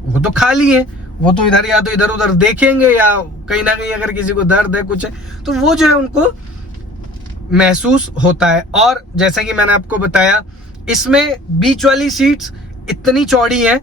वो तो खाली है, वो तो इधर या तो इधर उधर देखेंगे या कहीं ना कहीं अगर किसी को दर्द है कुछ है तो वो जो है उनको महसूस होता है। और जैसे कि मैंने आपको बताया इसमें बीच वाली सीट्स इतनी चौड़ी है,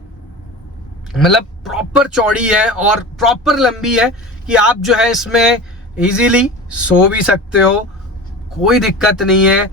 मतलब प्रॉपर चौड़ी है और प्रॉपर लंबी है कि आप जो है इसमें इजीली सो भी सकते हो, कोई दिक्कत नहीं है।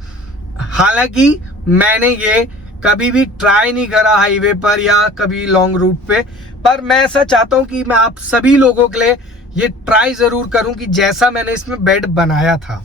हालांकि मैंने ये कभी भी ट्राई नहीं करा हाईवे पर या कभी लॉन्ग रूट पे, पर मैं ऐसा चाहता हूं कि मैं आप सभी लोगों के लिए ये ट्राई जरूर करूं कि जैसा मैंने इसमें बेड बनाया था,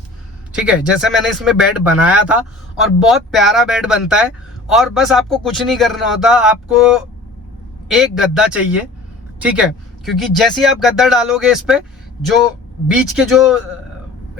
ठीक है, जैसे मैंने इसमें बेड बनाया था, और बहुत प्यारा बेड बनता है। और बस आपको कुछ नहीं करना होता, आपको एक गद्दा चाहिए, ठीक है, क्योंकि जैसे ही आप गद्दा डालोगे इस पे, जो बीच के जो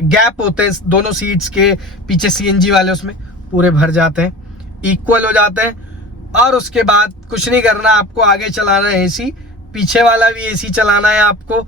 गैप होते हैं दोनों सीट्स के पीछे सीएनजी वाले उसमें पूरे भर जाते हैं, इक्वल हो जाते हैं। और उसके बाद कुछ नहीं करना, आपको आगे चलाना है एसी, पीछे वाला भी एसी चलाना है आपको,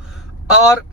और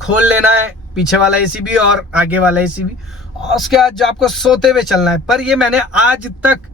खोल लेना है पीछे वाला एसी भी और आगे वाला एसी भी, और उसके बाद जो आपको सोते हुए चलना है। पर ये मैंने आज तक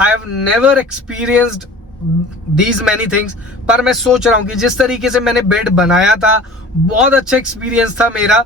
I have never experienced these many things, पर मैं सोच रहा हूँ कि जिस तरीके से मैंने बेड बनाया था बहुत अच्छा एक्सपीरियंस था मेरा,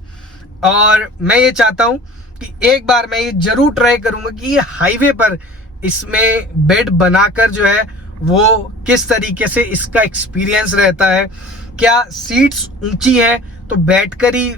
और मैं ये चाहता हूँ कि एक बार मैं ये जरूर ट्राई करूंगा कि ये हाईवे पर इसमें बेड बनाकर जो है वो किस तरीके से इसका एक्सपीरियंस रहता है। क्या सीट्स ऊंची हैं तो बैठकर ही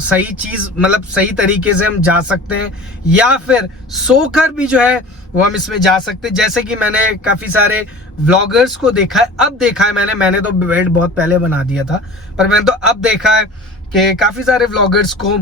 सही चीज मतलब सही तरीके से हम जा सकते हैं, या फिर सोकर भी जो है वो हम इसमें जा सकते हैं। जैसे कि मैंने काफी सारे व्लॉगर्स को देखा है, अब देखा है मैंने तो बेड बहुत पहले बना दिया था, पर मैंने तो अब देखा है कि काफी सारे व्लॉगर्स को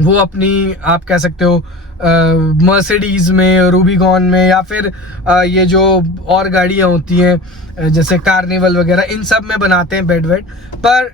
वो अपनी आप कह सकते हो मर्सिडीज में, रूबीगॉन में, या फिर ये जो और गाड़ियां होती हैं जैसे कार्निवल वगैरह, इन सब में बनाते हैं बेड वेड। पर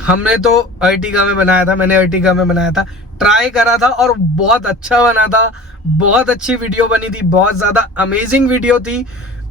हमने तो अर्टिगा में बनाया था, मैंने अर्टिगा में बनाया था, ट्राई करा था और बहुत अच्छा बना था, बहुत अच्छी वीडियो बनी थी, बहुत ज़्यादा अमेजिंग वीडियो थी,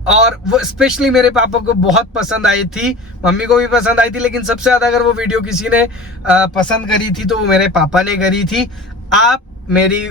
और वो स्पेशली मेरे पापा को बहुत पसंद आई थी, मम्मी को भी पसंद आई थी, लेकिन सबसे ज़्यादा अगर वो वीडियो किसी ने पसंद करी थी तो वो मेरे पापा ने करी थी। आप मेरी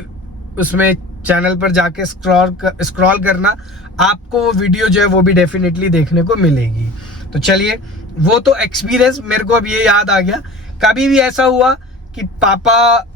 उसमें चैनल पर जाके स्क्रॉल करना, आपको वो वीडियो जो है वो भी डेफिनेटली देखने को मिलेगी। तो चलिए, वो तो एक्सपीरियंस मेरे को अब ये याद आ गया, कभी भी ऐसा हुआ कि पापा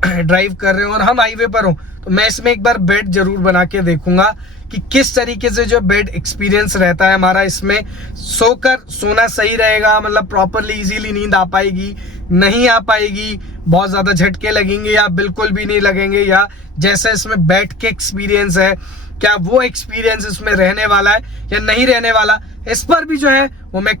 ड्राइव कर रहे हो और हम हाईवे पर हो तो मैं इसमें एक बार बेड जरूर बना के देखूंगा कि किस तरीके से जो बेड एक्सपीरियंस रहता है हमारा। इसमें सोना सही रहेगा, मतलब प्रॉपरली इजीली नींद आ पाएगी, नहीं आ पाएगी, बहुत ज्यादा झटके लगेंगे या बिल्कुल भी नहीं लगेंगे, या जैसे इसमें बैठ के एक्सपीरियंस है क्या वो एक्सपीरियंस इसमें रहने वाला है या नहीं रहने वाला, इस पर भी जो है वो मैं एक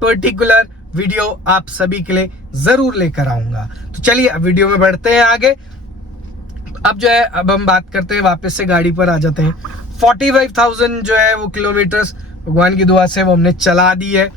पर्टिकुलर वीडियो आप सभी के लिए जरूर लेकर आऊंगा। तो चलिए अब वीडियो में बढ़ते हैं आगे। अब जो है अब हम बात करते हैं, वापस से गाड़ी पर आ जाते हैं। 45,000 जो है वो किलोमीटर्स भगवान की दुआ से वो हमने चला दी है।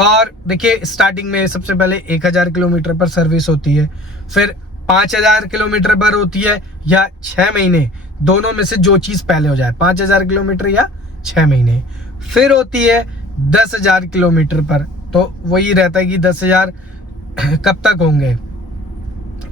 और देखिए, स्टार्टिंग में सबसे पहले 1000 किलोमीटर पर सर्विस होती है, फिर 5000 किलोमीटर पर होती है, या 6 महीने, दोनों में से जो चीज पहले हो जाए, 5000 किलोमीटर या 6 महीने। फिर होती है 10,000 किलोमीटर पर, तो वही रहता है कि 10,000 कब तक होंगे।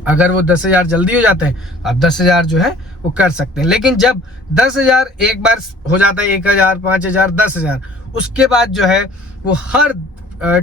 अगर वो 10,000 जल्दी हो जाते हैं आप 10,000 जो है वो कर सकते हैं, लेकिन जब 10,000 एक बार हो जाता है, 1,000, 5,000, 10,000, उसके बाद जो है वो हर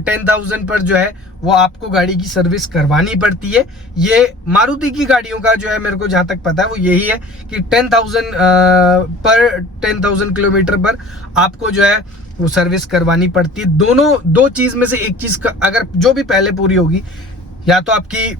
10,000 पर जो है वो आपको गाड़ी की सर्विस करवानी पड़ती है। ये मारुति की गाड़ियों का जो है मेरे को जहां तक पता है वो यही है कि 10,000 किलोमीटर पर आपको जो है वो सर्विस करवानी पड़ती है। दो चीज में से एक चीज का अगर जो भी पहले पूरी होगी, या तो आपकी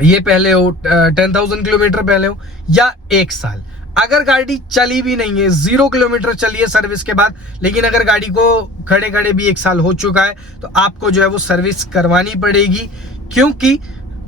ये पहले हो 10,000 किलोमीटर पहले हो, या 1 साल। अगर गाड़ी चली भी नहीं है, 0 किलोमीटर चली है सर्विस के बाद, लेकिन अगर गाड़ी को खड़े खड़े भी 1 साल हो चुका है तो आपको जो है वो सर्विस करवानी पड़ेगी, क्योंकि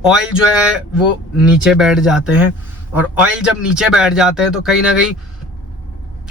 ऑयल जो है वो नीचे बैठ जाते हैं, और ऑयल जब नीचे बैठ जाते हैं तो कहीं ना कहीं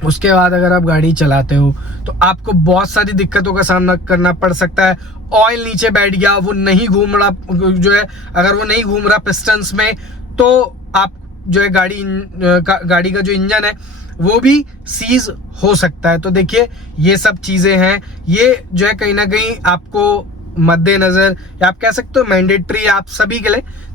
उसके बाद अगर आप गाड़ी चलाते हो तो आपको बहुत सारी दिक्कतों का सामना करना पड़ सकता है। ऑयल नीचे बैठ गया, वो नहीं घूम रहा जो है, अगर वो नहीं घूम रहा पिस्टन्स में, तो आप जो है गाड़ी का जो इंजन है वो भी सीज हो सकता है। तो देखिए, ये सब चीजें हैं, ये जो है कहीं ना कहीं आपको मद्देनजर, या आप कह सकते हो मैंडेटरी, आप सभी के लिए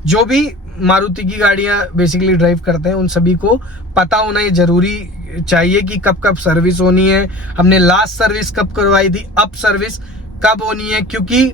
जो भी मारुति की गाड़ियां बेसिकली ड्राइव करते हैं उन सभी को पता होना ये जरूरी चाहिए कि कब कब सर्विस होनी है, हमने लास्ट सर्विस कब करवाई थी, अब सर्विस कब होनी है। क्योंकि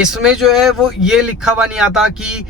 इसमें जो है वो ये लिखा हुआ नहीं आता कि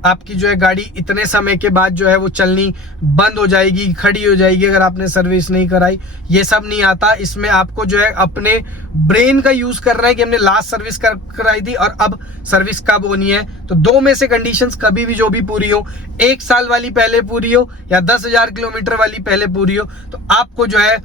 आपकी जो है गाड़ी इतने समय के बाद जो है वो चलनी बंद हो जाएगी, खड़ी हो जाएगी अगर आपने सर्विस नहीं कराई, ये सब नहीं आता। इसमें आपको जो है अपने ब्रेन का यूज करना है कि हमने लास्ट सर्विस कराई थी और अब सर्विस कब होनी है। तो दो में से कंडीशंस कभी भी जो भी पूरी हो, 1 साल वाली पहले पूरी हो या 10,000 किलोमीटर वाली पहले पूरी हो, तो आपको जो है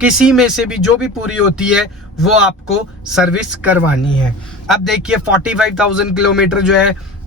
किसी में से भी जो भी पूरी होती है वो आपको सर्विस करवानी है। अब देखिए 45,000 किलोमीटर जो है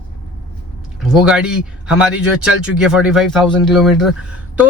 वो गाड़ी हमारी जो है चल चुकी है, 45,000 किलोमीटर। तो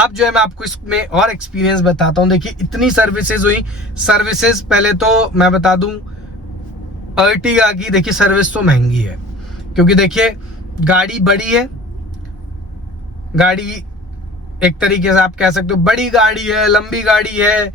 अब जो है मैं आपको इसमें और एक्सपीरियंस बताता हूँ। देखिए इतनी सर्विसेज हुई, सर्विसेज पहले तो मैं बता दूं, अर्टिगा की देखिए सर्विस तो महंगी है, क्योंकि देखिए गाड़ी बड़ी है, गाड़ी एक तरीके से आप कह सकते हो बड़ी गाड़ी है, लंबी गाड़ी है,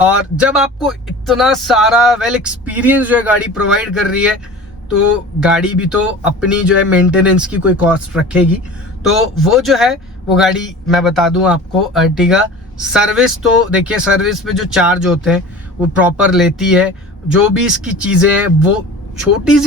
और जब आपको इतना सारा वेल एक्सपीरियंस जो है गाड़ी प्रोवाइड कर रही है तो गाड़ी भी तो अपनी जो है मेंटेनेंस की कोई कॉस्ट रखेगी। तो वो जो है वो गाड़ी मैं बता दूं आपको, अर्टिगा सर्विस तो देखिए, सर्विस पे जो चार्ज होते हैं वो प्रॉपर लेती है। जो भी इसकी चीज़ें हैं वो छोटी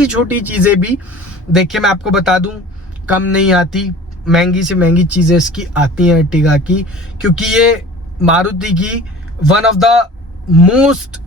चीज़ें भी देखिए मैं आपको बता दूं कम नहीं आती, महंगी से महंगी चीज़ें इसकी आती हैं अर्टिगा की, क्योंकि ये मारुति की one of the most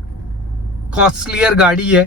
costlier गाड़ी है।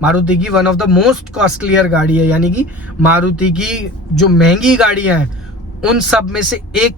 मारुति की one of the most costlier गाड़ी है, यानी कि मारुति की जो महंगी गाड़ियां हैं उन सब में से एक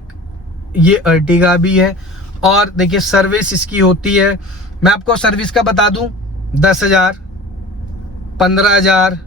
ये अर्टिगा भी है। और देखिए सर्विस इसकी होती है, मैं आपको सर्विस का बता दूं 10,000, 15,000,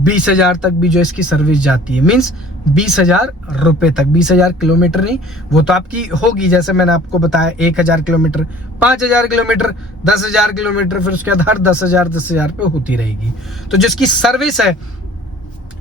20,000 तक भी जो इसकी सर्विस जाती है। मीन्स 20,000 रुपए तक, 20,000 किलोमीटर नहीं, वो तो आपकी होगी जैसे मैंने आपको बताया 1,000 किलोमीटर, 5,000 किलोमीटर, 10,000 किलोमीटर, फिर उसके बाद हर 10,000 पे होती रहेगी। तो जिसकी सर्विस है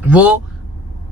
वो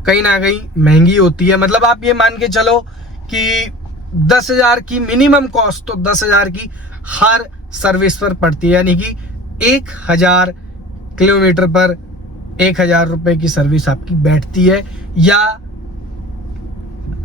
कहीं ना कहीं महंगी होती है। मतलब आप ये मान के चलो कि 10,000 की मिनिमम कॉस्ट तो 10,000 की हर सर्विस पर पड़ती है, यानी कि 1,000 किलोमीटर पर 1,000 रुपए की सर्विस आपकी बैठती है, या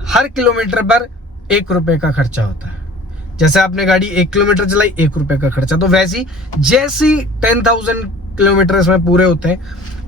हर किलोमीटर पर 1 रुपए का खर्चा होता है। जैसे आपने गाड़ी 1 किलोमीटर चलाई 1 रुपए का खर्चा, तो वैसी जैसी 10,000 किलोमीटर इसमें पूरे होते हैं,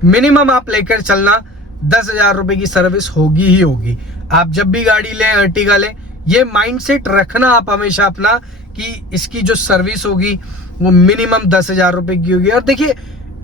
मिनिमम आप लेकर चलना 10,000 रुपए की सर्विस होगी ही होगी। आप जब भी गाड़ी लें, अर्टिगा लें, ये माइंडसेट रखना आप हमेशा अपना कि इसकी जो सर्विस होगी वो मिनिमम 10,000 रुपए की होगी। और देखिए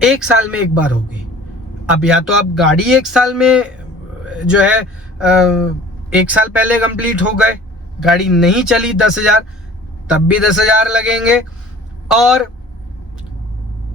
1 साल में एक बार होगी। अब या तो आप गाड़ी 1 साल में जो है 1 साल पहले कंप्लीट हो गए, गाड़ी नहीं चली 10,000, तब भी 10,000 लगेंगे, और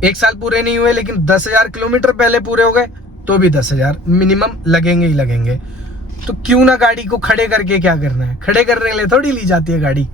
1 साल पूरे नहीं हुए लेकिन 10,000 किलोमीटर पहले पूरे हो गए तो भी 10,000 मिनिमम लगेंगे ही लगेंगे। तो क्यों ना गाड़ी को खड़े करके क्या करना है, खड़े करने के लिए थोड़ी ली जाती है गाड़ी।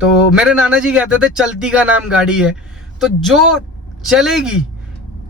तो मेरे नाना जी कहते थे चलती का नाम गाड़ी है। तो जो चलेगी,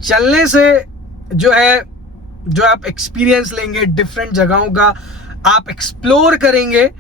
चलने से जो है, जो आप एक्सपीरियंस लेंगे, डिफरेंट जगहों का आप एक्सप्लोर करेंगे,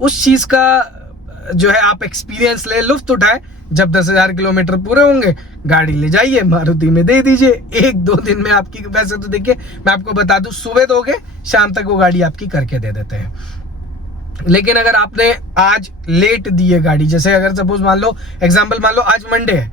उस चीज़ का जो है आप एक्सपीरियंस ले, लुफ्त उठाए। जब 10,000 किलोमीटर पूरे होंगे गाड़ी ले जाइए, मारुति में दे दीजिए, 1-2 दिन में आपकी। वैसे तो देखिए मैं आपको बता दूं, सुबह दोगे शाम तक वो गाड़ी आपकी करके दे देते हैं। लेकिन अगर आपने आज लेट दी है गाड़ी, जैसे अगर सपोज मान लो एग्जाम्पल मान लो आज मंडे है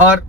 और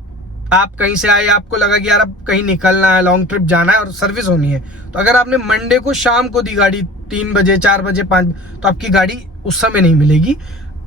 आप कहीं से आए, आपको लगा कि यार अब कहीं निकलना है, लॉन्ग ट्रिप जाना है और सर्विस होनी है, तो अगर आपने मंडे को शाम को दी गाड़ी 3 बजे, 4 बजे, 5, तो आपकी गाड़ी उस समय नहीं मिलेगी।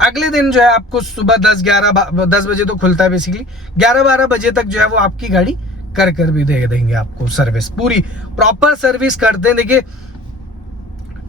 अगले दिन जो है आपको सुबह 10 बजे तो खुलता है बेसिकली, 11-12 बजे तक जो है वो आपकी गाड़ी कर भी दे देंगे आपको सर्विस, पूरी प्रॉपर सर्विस करते हैं। देखिए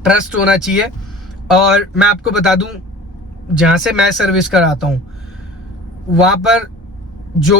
ट्रस्ट होना चाहिए। और मैं आपको बता दूं, जहां से मैं सर्विस कराता हूं वहां पर जो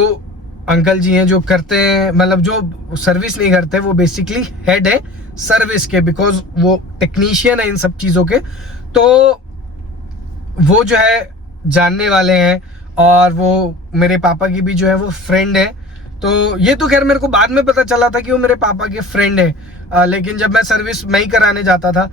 अंकल जी हैं जो करते हैं, मतलब जो सर्विस नहीं करते, वो बेसिकली हेड है सर्विस के, बिकॉज वो टेक्नीशियन है इन सब चीज़ों के। तो वो जो है जानने वाले हैं, और वो मेरे पापा की भी जो है वो फ्रेंड है। तो ये तो खैर मेरे को बाद में पता चला था कि वो मेरे पापा के फ्रेंड है, लेकिन जब मैं सर्विस मैं ही कराने जाता था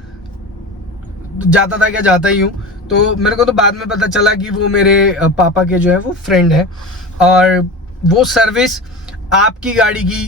क्या जाता ही हूँ, तो मेरे को तो बाद में पता चला कि वो मेरे पापा के जो है वो फ्रेंड है। और वो सर्विस आपकी गाड़ी की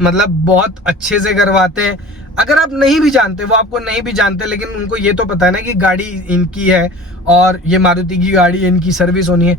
मतलब बहुत अच्छे से करवाते हैं। अगर आप नहीं भी जानते, वो आपको नहीं भी जानते, लेकिन उनको ये तो पता है ना कि गाड़ी इनकी है और ये मारुति की गाड़ी है, इनकी सर्विस होनी है।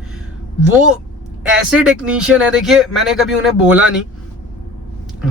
वो ऐसे टेक्नीशियन है, देखिए मैंने कभी उन्हें बोला नहीं,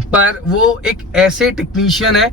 पर वो एक ऐसे टेक्नीशियन है,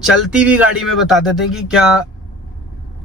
चलती हुई गाड़ी में बता देते हैं कि क्या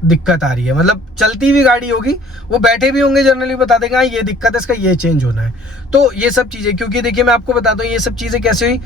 दिक्कत आ रही है। मतलब चलती हुई गाड़ी होगी, वो बैठे भी होंगे, जनरली बता देंगे हाँ ये दिक्कत है, इसका ये चेंज होना है। तो ये सब चीज़ें, क्योंकि देखिए मैं आपको बताता हूँ ये सब चीज़ें कैसे हुई।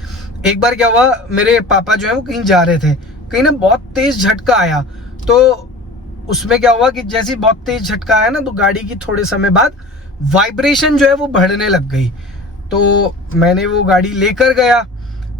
एक बार क्या हुआ, मेरे पापा जो है वो कहीं जा रहे थे, कहीं ना बहुत तेज झटका आया। तो उसमें क्या हुआ कि जैसे बहुत तेज झटका आया ना, तो गाड़ी की थोड़े समय बाद वाइब्रेशन जो है वो बढ़ने लग गई। तो मैंने वो गाड़ी लेकर गया,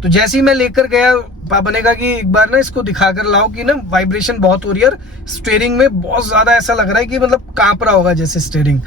तो जैसे ही मैं लेकर गया, पापा ने कहा कि एक बार ना इसको दिखा कर लाओ कि ना वाइब्रेशन बहुत हो रही है, और स्टीयरिंग में बहुत ज़्यादा ऐसा लग रहा है कि मतलब कांप रहा होगा जैसे स्टीयरिंग।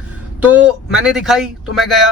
तो मैंने दिखाई, तो मैं गया,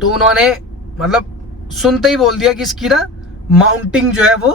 तो उन्होंने मतलब सुनते ही बोल दिया कि इसकी ना माउंटिंग जो है वो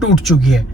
टूट चुकी है।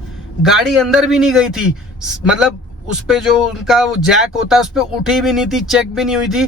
गाड़ी अंदर भी नहीं गई थी, मतलब उस पर जो उनका वो जैक होता है उस पर उठी भी नहीं थी, चेक भी नहीं हुई थी।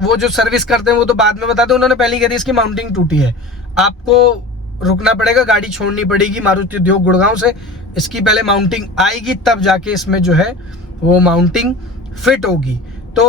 वो जो सर्विस करते हैं वो तो बाद में बताते हैं, उन्होंने पहले कह दी इसकी माउंटिंग टूटी है, आपको रुकना पड़ेगा, गाड़ी छोड़नी पड़ेगी मारुति उद्योग गुड़गांव से, इसकी पहले माउंटिंग आएगी तब जाके इसमें जो है वो माउंटिंग फिट होगी। तो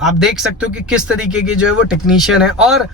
आप देख सकते हो कि किस तरीके की जो है वो टेक्नीशियन है। और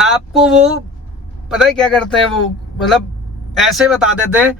आपको वो पता है क्या करते हैं, वो मतलब ऐसे बता देते हैं,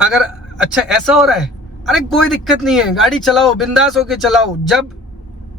अगर अच्छा ऐसा हो रहा है, अरे कोई दिक्कत नहीं है, गाड़ी चलाओ, बिंदास होके चलाओ। जब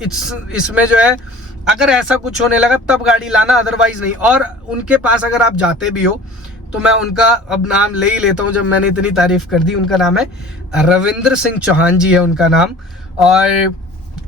इसमें जो है अगर ऐसा कुछ होने लगा तब गाड़ी लाना, अदरवाइज नहीं। और उनके पास अगर आप जाते भी हो तो मैं उनका अब नाम ले ही लेता हूँ, जब मैंने इतनी तारीफ कर दी। उनका नाम है रविंद्र सिंह चौहान जी है उनका नाम, और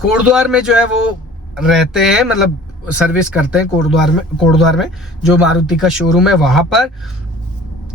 कोटद्वार में जो है वो रहते हैं, मतलब सर्विस करते हैं कोटद्वार में जो मारुति का शोरूम है वहां पर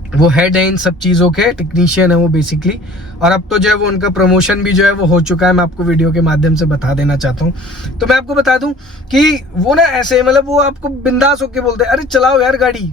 वो हेड है इन सब चीज़ों के, टेक्नीशियन है वो बेसिकली। और अब तो जो है वो उनका प्रमोशन भी जो है वो हो चुका है, मैं आपको वीडियो के माध्यम से बता देना चाहता हूँ। तो मैं आपको बता दूं कि वो ना ऐसे मतलब वो आपको बिंदास होके बोलते हैं, अरे चलाओ यार गाड़ी।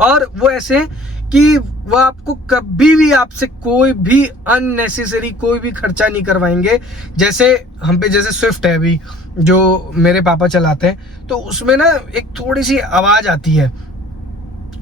और वो ऐसे कि वो आपको कभी भी आपसे कोई भी अननेसेसरी कोई भी खर्चा नहीं करवाएंगे। जैसे हम पे जैसे स्विफ्ट है अभी जो मेरे पापा चलाते हैं, तो उसमें ना एक थोड़ी सी आवाज़ आती है,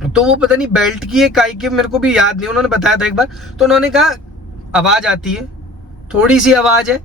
तो वो पता नहीं बेल्ट की है काई की, मेरे को भी याद नहीं, उन्होंने बताया था एक बार। तो उन्होंने कहा आवाज आती है, थोड़ी सी आवाज है,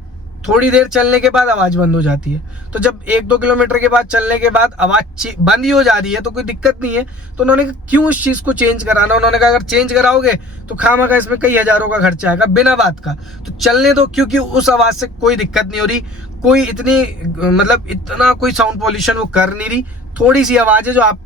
थोड़ी देर चलने के बाद आवाज बंद हो जाती है। तो जब 1-2 किलोमीटर के बाद चलने के बाद आवाज बंद ही हो जा रही है तो कोई दिक्कत नहीं है। तो उन्होंने कहा क्यों उस चीज को चेंज कराना। उन्होंने कहा अगर चेंज कराओगे तो खामखा इसमें कई हजारों का खर्चा आएगा बिना बात का, तो चलने दो, क्योंकि उस आवाज से कोई दिक्कत नहीं हो रही, कोई इतनी मतलब इतना कोई साउंड पॉल्यूशन वो कर नहीं रही। थोड़ी सी आवाज है जो आप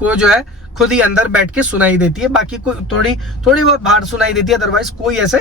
को जो है खुद ही अंदर बैठ के सुनाई देती है, बाकी कोई थोड़ी बहुत बाहर सुनाई देती है, अदरवाइज कोई ऐसे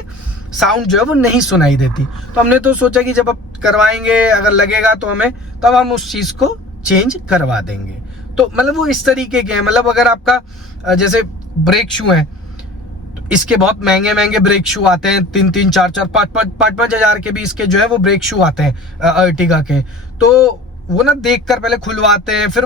साउंड जो है वो नहीं सुनाई देती। तो हमने तो सोचा कि जब अब करवाएंगे, अगर लगेगा तो हमें, तब हम उस चीज को चेंज करवा देंगे। तो मतलब वो इस तरीके के हैं। मतलब अगर आपका जैसे ब्रेक शू है तो इसके बहुत महंगे महंगे ब्रेक शू आते हैं, 3-3, 4-4, 5-5 हजार के भी इसके जो है वो ब्रेक शू आते हैं अर्टिगा के। तो वो ना देखकर पहले खुलवाते हैं, फिर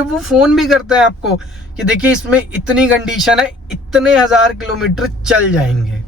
वो फोन भी करते हैं आपको कि देखिए इसमें इतनी कंडीशन है, इतने 1000 किलोमीटर चल जाएंगे।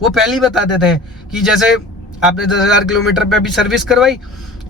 वो पहले ही बता देते हैं कि जैसे आपने 10,000 किलोमीटर पे अभी सर्विस करवाई,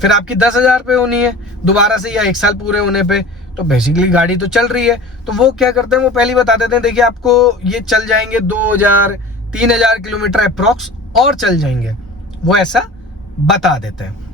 फिर आपकी 10,000 पे होनी है दोबारा से, या 1 साल पूरे होने पे, तो बेसिकली गाड़ी तो चल रही है। तो वो क्या करते हैं, वो पहले ही बता देते हैं देखिए आपको ये चल जाएंगे 2,000-3,000 किलोमीटर अप्रॉक्स और चल जाएंगे, वो ऐसा बता देते हैं।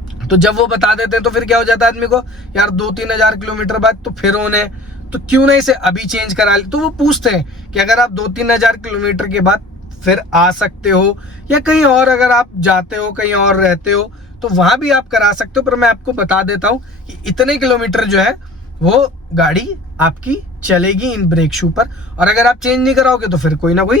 तो जब वो बता देते हैं तो फिर क्या हो जाता है आदमी को, यार 2-3 हजार किलोमीटर बाद तो फिर होने, तो क्यों ना इसे अभी चेंज करा ले। तो वो पूछते हैं कि अगर आप 2-3 हजार किलोमीटर के बाद फिर आ सकते हो, या कहीं और अगर आप जाते हो, कहीं और रहते हो, तो वहां भी आप करा सकते हो। पर मैं आपको बता देता हूं कि इतने किलोमीटर जो है वो गाड़ी आपकी चलेगी इन ब्रेक शू पर, और अगर आप चेंज नहीं कराओगे तो फिर कोई ना कोई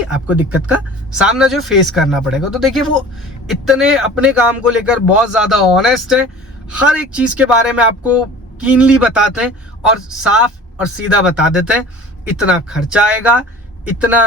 आपको दिक्कत का सामना जो फेस करना पड़ेगा। तो देखिए वो इतने अपने काम को लेकर बहुत ज्यादा ऑनेस्ट है, हर एक चीज के बारे में आपको कीनली बताते हैं और साफ और सीधा बता देते हैं, इतना खर्चा आएगा, इतना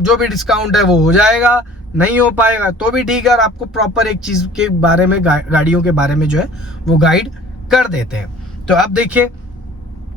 जो भी डिस्काउंट है वो हो जाएगा, नहीं हो पाएगा तो भी ठीक है, और आपको प्रॉपर एक चीज के बारे में गाड़ियों के बारे में जो है वो गाइड कर देते हैं। तो अब देखिए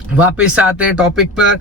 वापस आते हैं टॉपिक पर।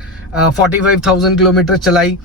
45,000 किलोमीटर चलाई।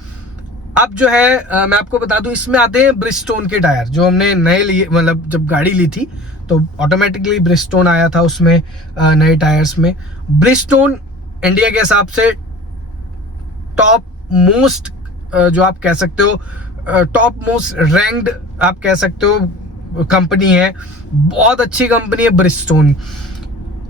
अब जो है मैं आपको बता दूं, इसमें आते हैं ब्रिजस्टोन के टायर, जो हमने नए लिए, मतलब जब गाड़ी ली थी तो ऑटोमेटिकली ब्रिजस्टोन आया था उसमें नए टायर्स में। ब्रिजस्टोन इंडिया के हिसाब से टॉप मोस्ट जो आप कह सकते हो, टॉप मोस्ट रैंक्ड आप कह सकते हो कंपनी है, बहुत अच्छी कंपनी है ब्रिजस्टोन।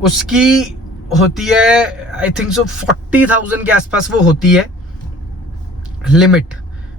उसकी होती है आई थिंक सो 40,000 के आसपास वो होती है लिमिट,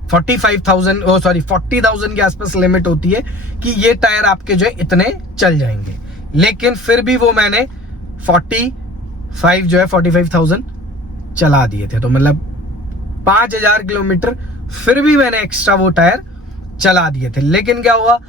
40,000 के आसपास लिमिट होती है कि ये टायर आपके जो है इतने चल जाएंगे। लेकिन फिर भी वो मैंने 45,000 चला दिए थे, तो मतलब 5,000 किलोमीटर फिर भी मैंने एक्स्ट्रा वो टायर चला दिए थे। लेकिन क्या हुआ,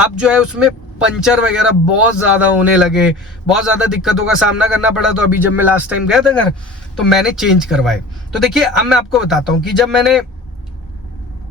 अब जो है उसमें पंचर वगैरह बहुत ज्यादा होने लगे, बहुत ज्यादा दिक्कतों का सामना करना पड़ा। तो अभी जब मैं लास्ट टाइम गया था घर तो मैंने चेंज करवाए। तो देखिए अब मैं आपको बताता हूँ कि जब मैंने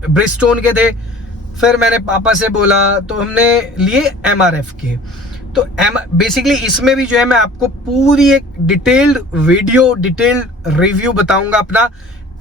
ब्रिजस्टोन के थे, फिर मैंने पापा से बोला तो हमने लिए MRF के। तो बेसिकली इसमें भी जो है मैं आपको पूरी एक डिटेल्ड रिव्यू बताऊंगा अपना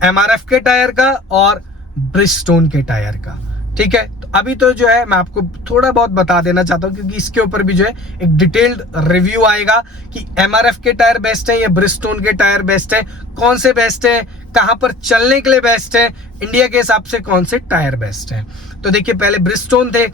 MRF के टायर का और ब्रिजस्टोन के टायर का, ठीक है। तो अभी तो जो है मैं आपको थोड़ा बहुत बता देना चाहता हूँ, क्योंकि इसके ऊपर भी जो है एक डिटेल्ड रिव्यू आएगा कि MRF के टायर बेस्ट है या ब्रिजस्टोन के टायर बेस्ट है, कौन से बेस्ट है, कहां पर चलने के लिए बेस्ट है, इंडिया के हिसाब से कौन से टायर बेस्ट है। तो देखिए पहले ब्रिजस्टोन थे,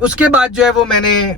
उसके बाद जो है वो मैंने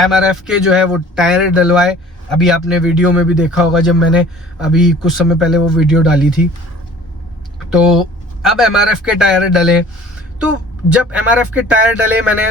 MRF के जो है वो टायर डलवाए। अभी आपने वीडियो में भी देखा होगा, जब मैंने अभी कुछ समय पहले वो वीडियो डाली थी। तो अब MRF के टायर डले। तो जब MRF के टायर डले, मैंने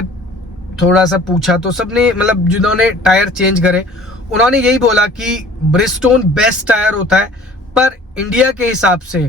थोड़ा सा पूछा तो सबने, मतलब जिन्होंने टायर चेंज करे, उन्होंने यही बोला कि ब्रिजस्टोन बेस्ट टायर होता है, पर इंडिया के हिसाब से,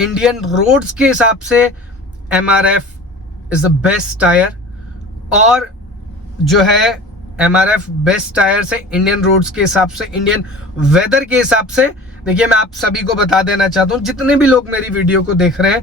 इंडियन रोड्स के हिसाब से MRF is the best tyre. और जो है MRF बेस्ट टायर से इंडियन रोड्स के हिसाब से, इंडियन वेदर के हिसाब से। देखिए, मैं आप सभी को बता देना चाहता हूं, जितने भी लोग मेरी वीडियो को देख रहे हैं,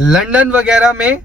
लंदन वगैरह में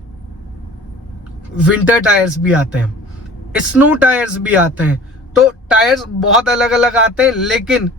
विंटर टायर्स भी आते हैं, स्नो टायर्स भी आते हैं, तो टायर्स बहुत अलग अलग आते हैं। लेकिन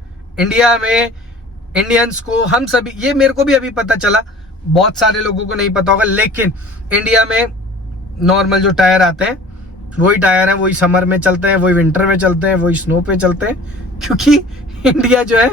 इंडिया में इंडियंस को, हम सभी, ये मेरे को भी अभी पता चला, बहुत सारे लोगों को नहीं पता होगा, लेकिन इंडिया में नॉर्मल जो टायर आते हैं वही टायर है, वही समर में चलते हैं, वही विंटर में चलते हैं, वही स्नो पे चलते हैं। क्योंकि इंडिया जो है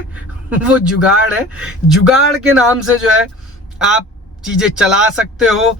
वो जुगाड़ है, जुगाड़ के नाम से जो है आप चीजें चला सकते हो।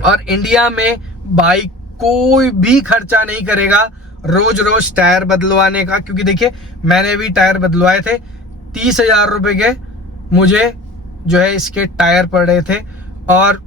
और इंडिया में भाई कोई भी खर्चा नहीं करेगा रोज रोज टायर बदलवाने का। क्योंकि देखिए, मैंने भी टायर बदलवाए थे, 30,000 रुपए के मुझे जो है इसके टायर पड़ रहे थे। और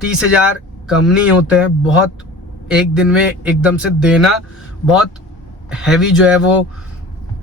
30,000 कम नहीं होते हैं, बहुत एक दिन में एकदम से देना बहुत हैवी जो है वो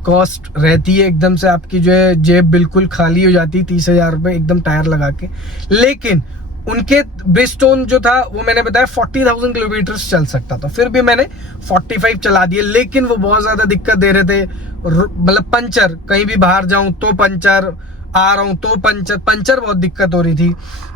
कॉस्ट रहती है। एकदम से आपकी जो है जेब बिल्कुल खाली हो जाती है 30,000 रुपए एकदम टायर लगा के। लेकिन उनके ब्रिजस्टोन जो था वो मैंने बताया 40,000 किलोमीटर चल सकता था, फिर भी मैंने 45 चला दिए। लेकिन वो बहुत ज्यादा दिक्कत दे रहे थे, मतलब पंचर, कहीं भी बाहर जाऊं तो पंचर, आ रहा हूं तो पंचर बहुत दिक्कत हो रही थी।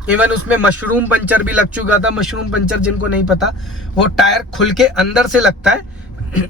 इवन उसमें मशरूम पंचर भी लग चुका था। मशरूम पंचर, जिनको नहीं पता, वो टायर खुल के अंदर से लगता है,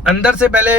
अंदर से पहले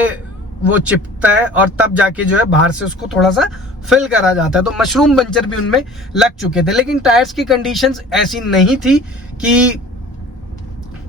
वो चिपकता है और तब जाके जो है बाहर से उसको थोड़ा सा फिल करा जाता है। तो मशरूम पंचर भी उनमें लग चुके थे। लेकिन टायर्स की कंडीशंस ऐसी नहीं थी कि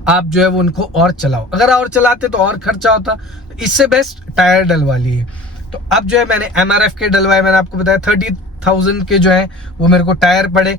आप जो है वो उनको और चलाओ, अगर और चलाते तो और खर्चा होता। तो इससे बेस्ट टायर डलवा लिए। तो अब जो है मैंने MRF के डलवाए, मैंने आपको बताया 30,000 के जो है वो मेरे को टायर पड़े।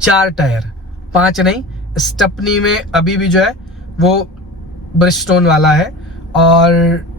4 टायर, 5 नहीं, स्टेपनी में अभी भी जो है वो ब्रिजस्टोन वाला है। और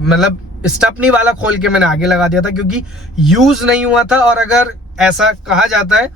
मतलब स्टेपनी वाला खोल के मैंने आगे लगा दिया था, क्योंकि यूज नहीं हुआ था। और अगर ऐसा कहा जाता है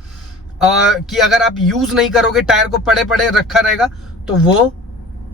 कि अगर आप यूज नहीं करोगे, टायर को पड़े पड़े रखा रहेगा, तो वो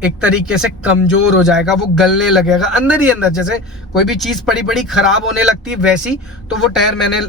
एक तरीके से कमजोर हो जाएगा, वो गलने लगेगा अंदर ही अंदर। जैसे कोई भी चीज पड़ी पड़ी खराब होने लगती है, वैसी। तो वो टायर मैंने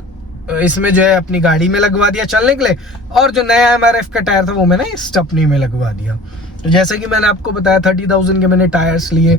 इसमें जो है अपनी गाड़ी में लगवा दिया चलने के लिए। और जो नया MRF का टायर था वो मैंने स्टेपनी में लगवा दिया। तो जैसे कि मैंने आपको बताया 30,000 के मैंने टायर्स लिए।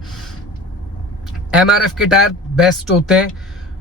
MRF के टायर बेस्ट होते हैं,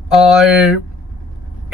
और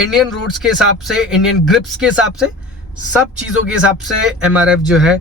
इंडियन रोड्स के हिसाब से, इंडियन ग्रिप्स के हिसाब से, सब चीज़ों के हिसाब से MRF जो है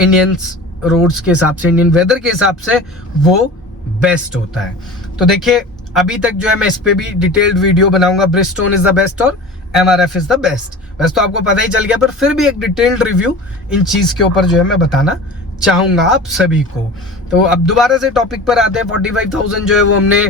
इंडियन रोड्स के हिसाब से, इंडियन वेदर के हिसाब से वो बेस्ट होता है। तो देखिए, अभी तक जो है मैं इस पे भी डिटेल्ड वीडियो बनाऊंगा, ब्रिजस्टोन इज द बेस्ट और MRF इज द बेस्ट। वैसे तो आपको पता ही चल गया, पर फिर भी एक डिटेल्ड रिव्यू इन चीज़ के ऊपर जो है मैं बताना चाहूंगा आप सभी को। तो अब दोबारा से टॉपिक पर आते हैं। 45,000 जो है वो हमने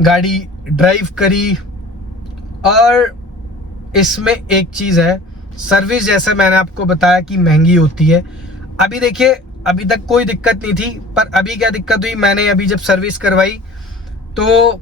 गाड़ी ड्राइव करी। और इसमें एक चीज है, सर्विस जैसे मैंने आपको बताया कि महंगी होती है। अभी देखिए, अभी तक कोई दिक्कत नहीं थी, पर अभी क्या दिक्कत हुई, मैंने अभी जब सर्विस करवाई तो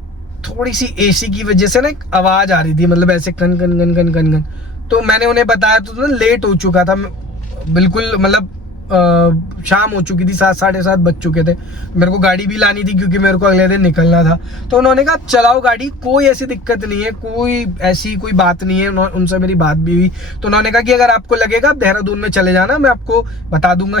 थोड़ी सी AC की वजह से ना एक आवाज आ रही थी, मतलब ऐसे कन कन कन कन कन कन। तो मैंने उन्हें बताया, तो ना लेट हो चुका था बिल्कुल, मतलब शाम हो चुकी थी, 7 साढ़े 7 बज चुके थे। मेरे को गाड़ी भी लानी थी क्योंकि मेरे को अगले दिन निकलना था। तो उन्होंने कहा चलाओ गाड़ी, कोई ऐसी दिक्कत नहीं है, कोई ऐसी कोई बात नहीं है। उनसे मेरी बात भी हुई, तो उन्होंने कहा कि अगर आपको लगेगा आप देहरादून में चले जाना, मैं आपको बता दूंगा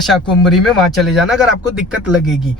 शाकुंभरी में, वहां चले जाना अगर आपको दिक्कत लगेगी।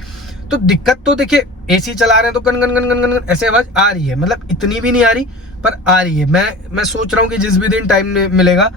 तो दिक्कत तो देखिए, AC चला रहे हैं तो कन कन कन कन कन ऐसे आवाज आ रही है, मतलब इतनी भी नहीं आ रही पर आ रही है। मैं सोच रहा हूँ कि जिस भी दिन टाइम मिलेगा,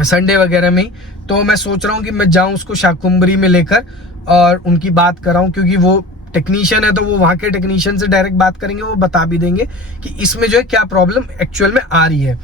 संडे वगैरह में, तो मैं सोच रहा हूँ कि मैं जाऊँ उसको शाकुंभरी में लेकर और उनकी बात कराऊँ, क्योंकि वो टेक्नीशियन है, तो वो वहाँ के टेक्नीशियन से डायरेक्ट बात करेंगे, वो बता भी देंगे कि इसमें जो है क्या प्रॉब्लम एक्चुअल में आ रही है।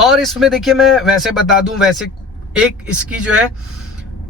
और इसमें देखिए, मैं वैसे बता दूं, वैसे एक इसकी जो है,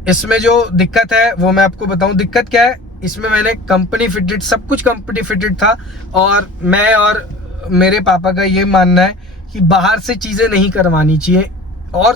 इसमें जो दिक्कत है वो मैं आपको बताऊं। दिक्कत क्या है, इसमें मैंने कंपनी फिटेड, सब कुछ कंपनी फिटेड था। और मैं और मेरे पापा का ये मानना है कि बाहर से चीज़ें नहीं करवानी चाहिए। और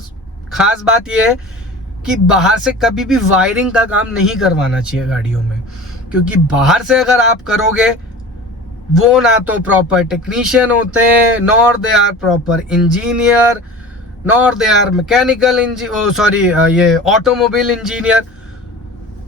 ख़ास बात ये है कि बाहर से कभी भी वायरिंग का काम नहीं करवाना चाहिए गाड़ियों में, क्योंकि बाहर से अगर आप करोगे वो ना तो प्रॉपर टेक्नीशियन होते हैं, nor they are proper engineer, nor they are mechanical ये ऑटोमोबाइल इंजीनियर।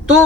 तो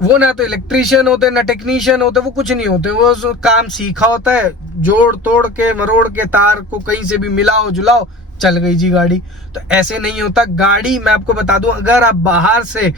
वो ना तो इलेक्ट्रीशियन होते, ना टेक्नीशियन होते, वो कुछ नहीं होते। वो काम सीखा होता है, जोड़ तोड़ के मरोड़ के तार को कहीं से भी मिलाओ जुलाओ, चल गई जी गाड़ी। तो ऐसे नहीं होता। गाड़ी मैं आपको बता दूं, अगर आप बाहर से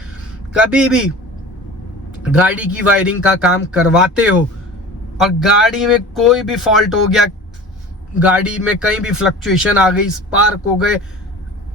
कभी भी गाड़ी की वायरिंग का काम करवाते हो और गाड़ी में कोई भी फॉल्ट हो गया, गाड़ी में कहीं भी फ्लक्चुएशन आ गई, स्पार्क हो गए,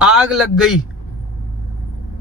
आग लग गई,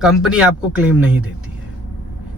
कंपनी आपको क्लेम नहीं देती है,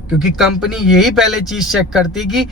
क्योंकि कंपनी यही पहले चीज चेक करती कि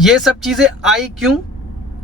ये सब चीजें आई क्यों,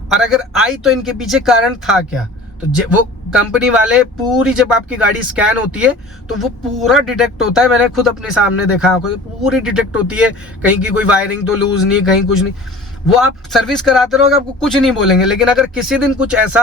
और अगर आई तो इनके पीछे कारण था क्या। तो वो कंपनी वाले पूरी, जब आपकी गाड़ी स्कैन होती है तो वो पूरा डिटेक्ट होता है। मैंने खुद अपने सामने देखा, पूरी डिटेक्ट होती है, कहीं की कोई वायरिंग तो लूज नहीं, कहीं कुछ नहीं। वो आप सर्विस कराते रहोगे, आपको कुछ नहीं बोलेंगे, लेकिन अगर किसी दिन कुछ ऐसा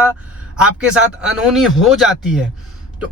आपके साथ अनहोनी हो जाती है तो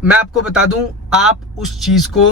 मैं आपको बता दूं, आप उस चीज को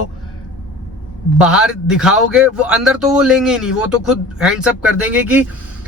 बाहर दिखाओगे, वो अंदर तो वो लेंगे ही नहीं, वो तो खुद हैंड्स अप कर देंगे कि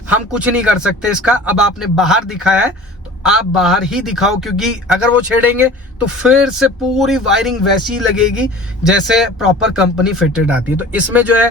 हम कुछ नहीं कर सकते इसका। अब आपने बाहर दिखाया है तो आप बाहर ही दिखाओ, क्योंकि अगर वो छेड़ेंगे तो फिर से पूरी वायरिंग वैसी लगेगी जैसे प्रॉपर कंपनी फिटेड आती है। तो इसमें जो है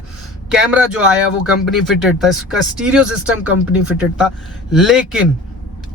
कैमरा जो आया वो कंपनी फिटेड था, इसका स्टीरियो सिस्टम कंपनी फिटेड था, लेकिन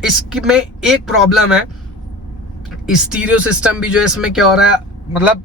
इसमें एक प्रॉब्लम है। स्टीरियो सिस्टम भी जो है, इसमें क्या हो रहा है, मतलब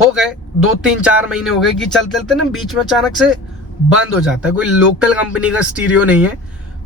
हो गए 2-3-4 महीने हो गए कि चलते चलते ना बीच में अचानक से बंद हो जाता है। कोई लोकल कंपनी का स्टीरियो नहीं है,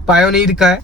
पायोनीर का है,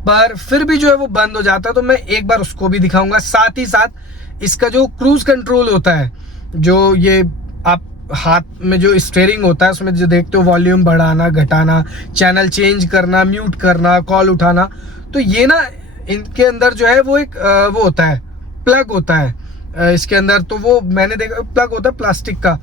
पर फिर भी जो है वो बंद हो जाता है। तो मैं एक बार उसको भी दिखाऊंगा। साथ ही साथ इसका जो क्रूज कंट्रोल होता है, जो ये आप हाथ में जो स्टीयरिंग होता है उसमें जो देखते हो, वॉल्यूम बढ़ाना घटाना, चैनल चेंज करना, म्यूट करना, कॉल उठाना, तो ये ना इनके अंदर जो है वो एक वो होता है, प्लग होता है इसके अंदर। तो वो मैंने देखा प्लग होता है प्लास्टिक का,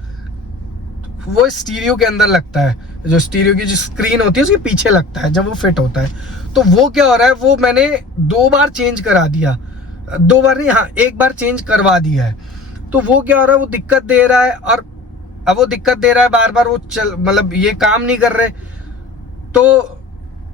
वो स्टीरियो के अंदर लगता है, जो स्टीरियो की जो स्क्रीन होती है उसके पीछे लगता है जब वो फिट होता है। तो वो क्या हो रहा है, वो मैंने 2 बार चेंज करा दिया, 2 बार नहीं, हाँ 1 बार चेंज करवा दिया है। तो वो क्या हो रहा है, वो दिक्कत दे रहा है, और अब वो दिक्कत दे रहा है बार बार, वो मतलब ये काम नहीं कर रहे। तो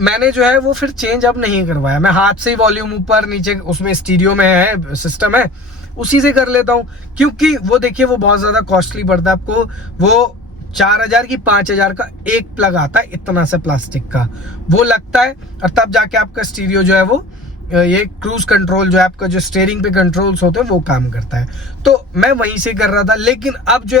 मैंने जो है वो फिर चेंज अब नहीं करवाया, मैं हाथ से ही वॉल्यूम ऊपर नीचे उसमें स्टीरियो में है सिस्टम है, उसी से कर लेता हूँ। क्योंकि वो देखिए वो बहुत ज्यादा कॉस्टली पड़ता है आपको। वो 4000 की 5000 का एक प्लग आता है, इतना सा प्लास्टिक का वो लगता है, और तब जाके आपका स्टीरियो जो है वो ये क्रूज कंट्रोल जो है आपका, जो स्टीयरिंग पे कंट्रोल्स होते हैं वो काम करता है। तो मैं वहीं से कर रहा था, लेकिन अब जो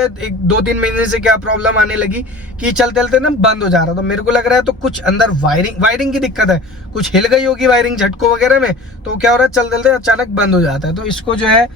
है 1-2-3 महीने से क्या प्रॉब्लम आने लगी कि चलते चलते ना बंद हो जा रहा था। मेरे को लग रहा है तो कुछ अंदर वायरिंग की दिक्कत है, कुछ हिल गई होगी वायरिंग झटकों वगैरह में, तो क्या हो रहा है चलते चलते अचानक बंद हो जाता है। तो इसको जो है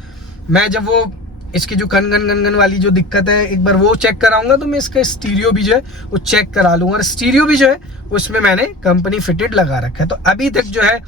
मैं जब वो इसकी जो गन वाली जो दिक्कत है, एक बार वो चेक कराऊंगा, तो मैं इसका स्टीरियो भी जो है वो चेक करा लूंगा। और स्टीरियो भी जो है उसमें मैंने कंपनी फिटेड लगा रखा है। तो अभी तक जो है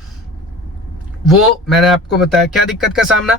वो मैंने आपको बताया क्या दिक्कत का सामना।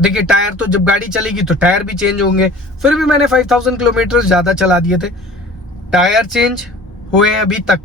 देखिए टायर तो जब गाड़ी चलेगी तो टायर भी चेंज होंगे, फिर भी मैंने 5000 किलोमीटर ज्यादा चला दिए थे, टायर चेंज हुए हैं अभी तक।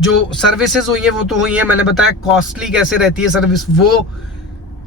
जो सर्विसेज हुई है वो तो हुई है, मैंने बताया कॉस्टली कैसे रहती है सर्विस वो।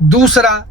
दूसरा,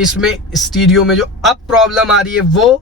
इसमें स्टीरियो में जो अब प्रॉब्लम आ रही है वो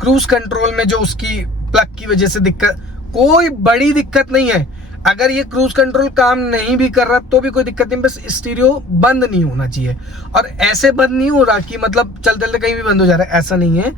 क्रूज कंट्रोल में, जो उसकी प्लग की वजह से दिक्कत, कोई बड़ी दिक्कत नहीं है। अगर ये क्रूज कंट्रोल काम नहीं भी कर रहा तो भी कोई दिक्कत नहीं, बस स्टीरियो बंद नहीं होना चाहिए। और ऐसे बंद नहीं हो रहा कि मतलब चलते चलते कहीं भी बंद हो जा रहा है, ऐसा नहीं है।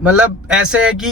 मतलब ऐसे है कि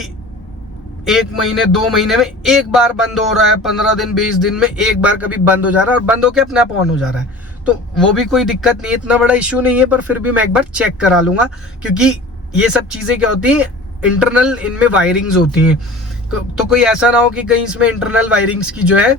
1 महीने 2 महीने में एक बार बंद हो रहा है, 15 दिन 20 दिन में एक बार कभी बंद हो जा रहा है, और बंद होके अपने आप ऑन हो जा रहा है। तो वो भी कोई दिक्कत नहीं है, इतना बड़ा इश्यू नहीं है, पर फिर भी मैं एक बार चेक करा लूंगा, क्योंकि ये सब चीजें क्या होती है, इंटरनल इनमें वायरिंग्स होती हैं। तो कोई ऐसा ना हो कि कहीं इसमें इंटरनल वायरिंग्स की जो है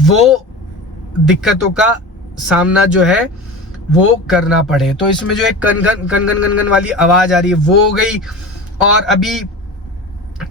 वो दिक्कतों का सामना जो है वो करना पड़े। तो इसमें जो है कन वाली आवाज आ रही है वो हो गई। और अभी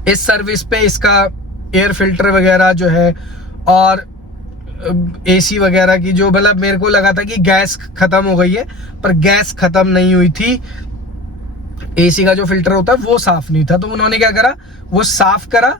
इस सर्विस पे इसका एयर फिल्टर वगैरह जो है, और एसी वगैरह की जो, मतलब मेरे को लगा था कि गैस खत्म हो गई है, पर गैस खत्म नहीं हुई थी। एसी का जो फिल्टर होता है वो साफ नहीं था, तो उन्होंने क्या करा, वो साफ करा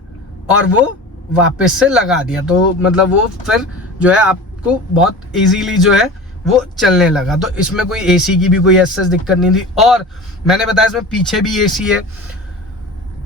और वो वापस से लगा दिया। तो मतलब वो फिर जो है आपको बहुत इजीली जो है वो चलने लगा। तो इसमें कोई एसी की भी कोई ऐसा दिक्कत नहीं थी। और मैंने बताया इसमें पीछे भी एसी है।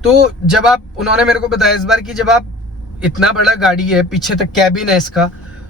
तो जब आप, उन्होंने मेरे को बताया इस बार कि जब आप, इतना बड़ा गाड़ी है, पीछे तक कैबिन है इसका,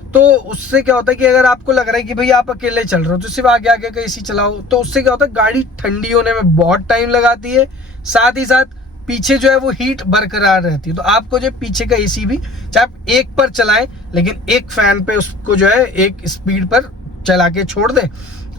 तो उससे क्या होता है कि अगर आपको लग रहा है कि भाई आप अकेले चल रहे हो तो सिर्फ आगे आगे का एसी चलाओ, तो उससे क्या होता है गाड़ी ठंडी होने में बहुत टाइम लगाती है, साथ ही साथ पीछे जो है वो हीट बरकरार रहती है। तो आपको जो पीछे का एसी भी, चाहे आप एक पर चलाएं लेकिन एक फैन पे उसको जो है एक स्पीड पर चला के छोड़ दें,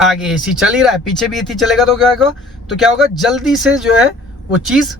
आगे एसी चल ही रहा है, पीछे भी एसी चलेगा, तो क्या होगा जल्दी से जो है वो चीज़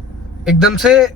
एकदम से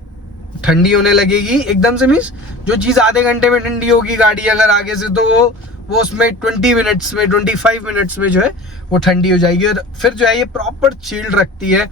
ठंडी होने लगेगी। एकदम से मीन्स जो चीज़ आधे घंटे में ठंडी होगी गाड़ी अगर आगे से, तो वो उसमें 20 मिनट्स में, 25 मिनट्स में जो है वो ठंडी हो जाएगी। और फिर जो है ये प्रॉपर चिल्ड रखती है।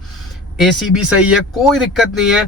एसी भी सही है, कोई दिक्कत नहीं है,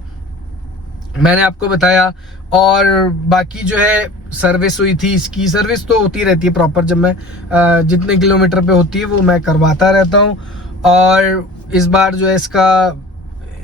मैंने आपको बताया। और बाकी जो है सर्विस हुई थी, इसकी सर्विस तो होती रहती है प्रॉपर, जब मैं जितने किलोमीटर पे होती है वो मैं करवाता रहता हूँ। और इस बार जो है इसका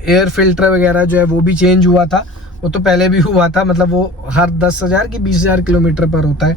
एयर फिल्टर वगैरह जो है वो भी चेंज हुआ था, वो तो पहले भी हुआ था, मतलब वो हर 10,000 की 20,000 किलोमीटर पर होता है।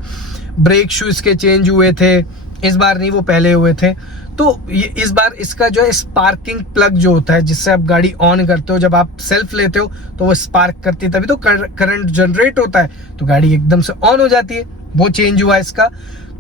ब्रेक शू इसके चेंज हुए थे, इस बार नहीं, वो पहले हुए थे। तो ये इस बार इसका जो है स्पार्किंग प्लग जो होता है, जिससे आप गाड़ी ऑन करते हो, जब आप सेल्फ लेते हो तो वो स्पार्क करती है, तभी तो करंट जनरेट होता है, तो गाड़ी एकदम से ऑन हो जाती है, वो चेंज हुआ इसका।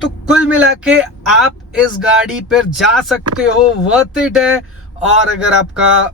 तो कुल मिला के आप इस गाड़ी पर जा सकते हो, वर्थ इट है। और अगर आपका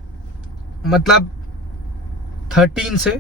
मतलब 13 से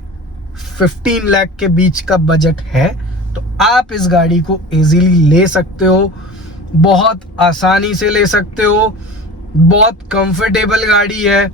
15 लाख के बीच का बजट है तो आप इस गाड़ी को इजीली ले सकते हो, बहुत आसानी से ले सकते हो, बहुत कंफर्टेबल गाड़ी है,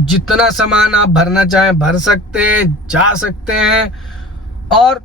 जितना सामान आप भरना चाहें भर सकते हैं, जा सकते हैं। और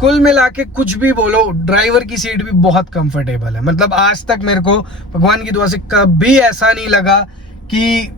कुल मिला के कुछ भी बोलो, ड्राइवर की सीट भी बहुत कंफर्टेबल है। मतलब आज तक मेरे को भगवान की दुआ से कभी ऐसा नहीं लगा कि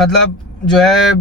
मतलब जो है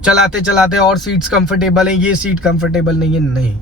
चलाते चलाते और सीट्स कंफर्टेबल हैं, ये सीट कंफर्टेबल नहीं है, नहीं,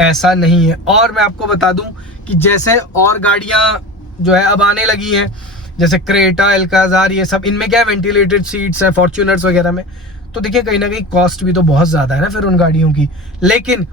ऐसा नहीं है। और मैं आपको बता दूं कि जैसे और गाड़ियां जो है अब आने लगी हैं, जैसे क्रेटा, एल्काजार, ये सब, इनमें क्या है वेंटिलेटेड सीट्स है, फॉर्च्यूनर्स वगैरह में, तो देखिए कहीं ना कहीं कॉस्ट भी तो बहुत ज़्यादा है ना फिर उन गाड़ियों की। लेकिन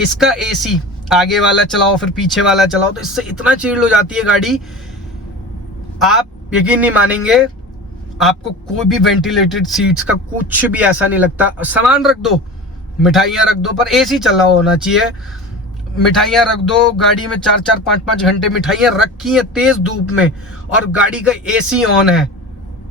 इसका एसी आगे वाला चलाओ फिर पीछे वाला चलाओ, तो इससे इतना चिल्ड हो जाती है गाड़ी, आप यकीन नहीं मानेंगे, आपको कोई भी वेंटिलेटेड सीट्स का कुछ भी ऐसा नहीं लगता। सामान रख दो, मिठाइयाँ रख दो, पर एसी चला होना चाहिए। मिठाइयाँ रख दो गाड़ी में, 4-4, 5-5 घंटे मिठाइयाँ रखी हैं तेज धूप में, और गाड़ी का एसी ऑन है,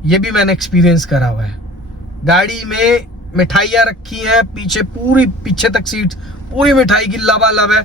ये भी मैंने एक्सपीरियंस करा हुआ है। गाड़ी में मिठाइयाँ रखी हैं, पीछे पूरी पीछे तक सीट पूरी मिठाई की लबालब है,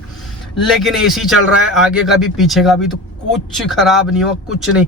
लेकिन एसी चल रहा है, आगे का भी पीछे का भी, तो कुछ खराब नहीं हुआ, कुछ नहीं।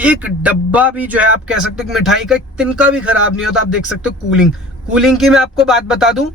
एक डब्बा भी जो है आप कह सकते हो मिठाई का एक तिनका भी खराब नहीं होता। आप देख सकते हो कूलिंग की मैं आपको बात बता दूं,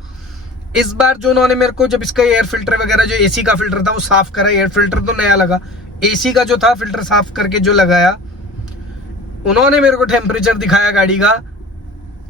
इस बार जो उन्होंने मेरे को, जब इसका एयर फिल्टर वगैरह जो एसी का फिल्टर था वो साफ करा, एयर फिल्टर तो नया लगा, एसी का जो था फिल्टर साफ करके जो लगाया, उन्होंने मेरे को टेम्परेचर दिखाया गाड़ी का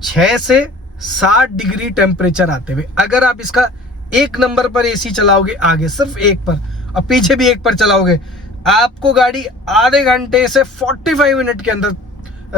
6 से 60 डिग्री टेम्परेचर आते हुए। अगर आप इसका एक नंबर पर एसी चलाओगे, आगे सिर्फ एक पर और पीछे भी एक पर चलाओगे, आपको गाड़ी आधे घंटे से 45 मिनट के अंदर,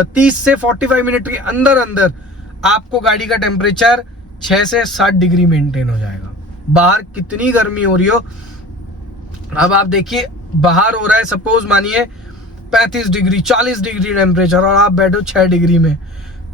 30 से 45 मिनट के अंदर अंदर आपको गाड़ी का टेम्परेचर 6 से 60 डिग्री मेंटेन हो जाएगा। बाहर कितनी गर्मी हो रही हो, अब आप देखिए बाहर हो रहा है सपोज मानिए 35 डिग्री 40 डिग्री टेम्परेचर, और आप बैठो 6 डिग्री में।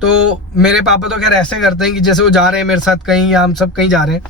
तो मेरे पापा तो खैर ऐसे करते हैं कि जैसे वो जा रहे हैं मेरे साथ कहीं, या हम सब कहीं जा रहे हैं,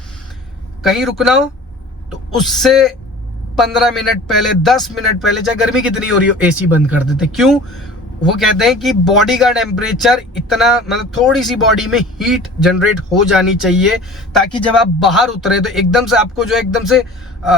कहीं रुकना हो तो उससे 15 मिनट पहले, 10 मिनट पहले, चाहे गर्मी कितनी हो रही हो, एसी बंद कर देते। क्यों? वो कहते हैं कि बॉडी का टेम्परेचर इतना, मतलब थोड़ी सी बॉडी में हीट जनरेट हो जानी चाहिए, ताकि जब आप बाहर उतरे तो एकदम से आपको जो है एकदम से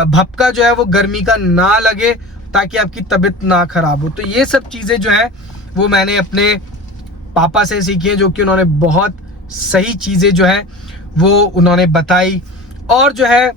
भपका जो है वो गर्मी का ना लगे, ताकि आपकी तबीयत ना खराब हो। तो ये सब चीज़ें जो है वो मैंने अपने पापा से सीखी है, जो कि उन्होंने बहुत सही चीज़ें जो है वो उन्होंने बताई। और जो है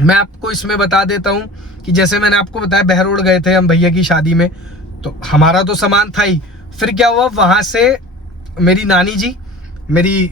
मैं आपको इसमें बता देता हूँ कि जैसे मैंने आपको बताया बहरोड गए थे हम भैया की शादी में, तो हमारा तो सामान था ही, फिर क्या हुआ वहाँ से मेरी नानी जी, मेरी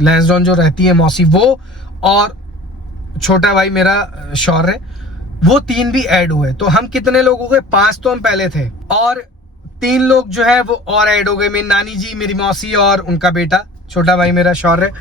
लैंसडॉन जो रहती है मौसी, वो और छोटा भाई मेरा शौर्य, वो 3 भी ऐड हुए। तो हम कितने लोग हो गए? 5 तो हम पहले थे, और 3 लोग जो है वो और ऐड हो गए, मेरी नानी जी, मेरी मौसी और उनका बेटा छोटा भाई मेरा शौर्य।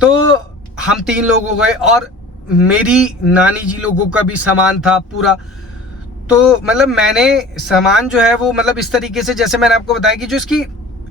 तो हम 3 लोग हो गए। और मेरी नानी जी लोगों का भी सामान था पूरा। तो मतलब मैंने सामान जो है वो मतलब इस तरीके से, जैसे मैंने आपको बताया कि जो इसकी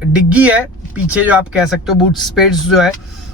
डिग्गी है पीछे, जो आप कह सकते हो बूट स्पेस जो है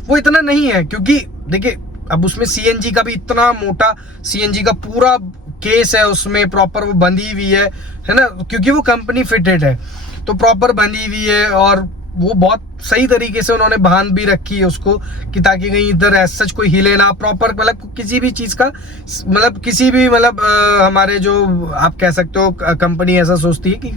वो इतना नहीं है, क्योंकि देखिए अब उसमें सीएनजी का भी इतना मोटा सीएनजी का पूरा केस है, उसमें प्रॉपर वो बंधी हुई है ना, क्योंकि वो कंपनी फिटेड है तो प्रॉपर बंधी हुई है, और वो बहुत सही तरीके से उन्होंने बांध भी रखी है उसको, कि ताकि कहीं इधर ऐसा सच कोई हिले ना, प्रॉपर मतलब किसी भी चीज का मतलब किसी भी मतलब हमारे जो आप कह सकते हो कंपनी ऐसा सोचती है कि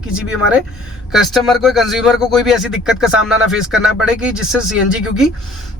किसी भी हमारे कस्टमर को, कंज्यूमर को कोई भी ऐसी दिक्कत का सामना ना फेस करना पड़े, कि जिससे सीएनजी, क्योंकि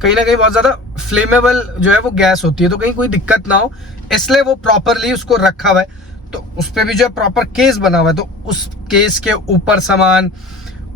कहीं ना कहीं बहुत ज्यादा फ्लेमेबल जो है वो गैस होती है, तो कहीं कोई दिक्कत ना हो, इसलिए वो प्रॉपरली उसको रखा हुआ है। तो उस पर भी जो है प्रॉपर केस बना हुआ है, तो उस केस के ऊपर सामान।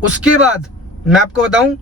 उसके बाद मैं आपको बताऊं,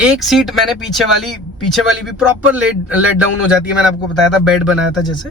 एक सीट मैंने पीछे वाली भी प्रॉपर लेट डाउन हो जाती है, मैंने आपको बताया था बेड बनाया था जैसे,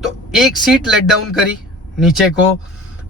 तो एक सीट लेट डाउन करी नीचे को,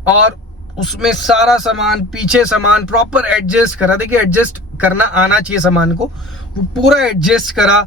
और उसमें सारा सामान, पीछे सामान प्रॉपर एडजस्ट करा। देखिए एडजस्ट करना आना चाहिए सामान को, वो पूरा एडजस्ट करा।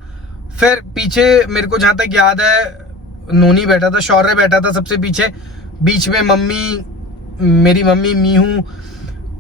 फिर पीछे मेरे को जहां तक याद है नोनी बैठा था, शौर्य बैठा था सबसे पीछे, बीच में मम्मी, मेरी मम्मी मीहू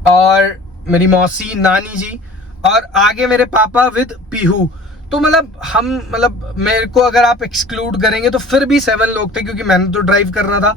और मेरी मौसी नानी जी, और आगे मेरे पापा विद पीहू। तो मतलब हम, मतलब मेरे को अगर आप एक्सक्लूड करेंगे तो फिर भी 7 लोग थे, क्योंकि मैंने तो ड्राइव करना था,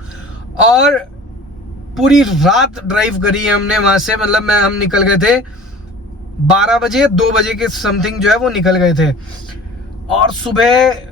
और पूरी रात ड्राइव करी है हमने वहां से। मतलब हम निकल गए थे 12 बजे, 2 बजे के समथिंग जो है वो निकल गए थे, और सुबह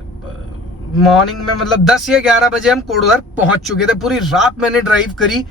मॉर्निंग में मतलब 10 या 11 बजे हम कोडगर पहुंच चुके थे। पूरी रात मैंने ड्राइव करी,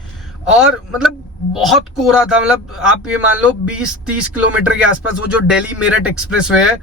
और मतलब बहुत कोहरा था। मतलब आप ये मान लो 20-30 किलोमीटर के आसपास वो जो दिल्ली मेरठ एक्सप्रेसवे है,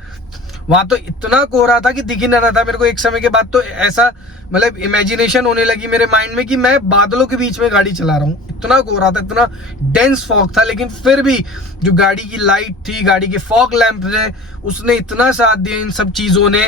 वहां तो इतना कोहरा था कि दिख ही ना रहा था मेरे को। एक समय के बाद तो ऐसा मतलब इमेजिनेशन होने लगी मेरे माइंड में कि मैं बादलों के बीच में गाड़ी चला रहा हूँ, इतना कोहरा था, इतना डेंस फॉग था। लेकिन फिर भी जो गाड़ी की लाइट थी, गाड़ी के फॉग लैंप ने, उसने इतना साथ दिया इन सब चीजों ने,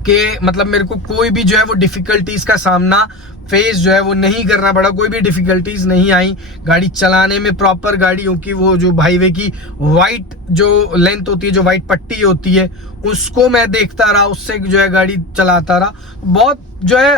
कि मतलब मेरे को कोई भी जो है वो डिफिकल्टीज का सामना फेस जो है वो नहीं करना पड़ा, कोई भी डिफिकल्टीज नहीं आई गाड़ी चलाने में। प्रॉपर गाड़ियों की वो जो हाईवे की वाइट जो लेंथ होती है, जो वाइट पट्टी होती है, उसको मैं देखता रहा, उससे जो है गाड़ी चलाता रहा। बहुत जो है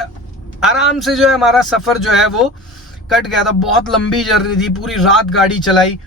आराम से जो है हमारा सफर जो है वो कट गया था। बहुत लंबी जर्नी थी, पूरी रात गाड़ी चलाई।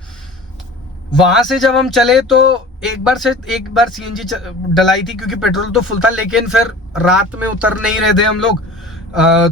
वहां से जब हम चले तो एक बार सीएनजी डलाई थी, क्योंकि पेट्रोल तो फुल था, लेकिन फिर रात में उतर नहीं रहे थे हम लोग।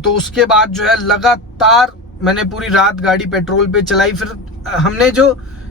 तो उसके बाद जो है लगातार मैंने पूरी रात गाड़ी पेट्रोल पे चलाई। फिर हमने जो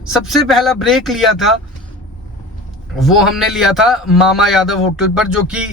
सबसे पहला ब्रेक लिया था वो हमने लिया था मामा यादव होटल पर, जो कि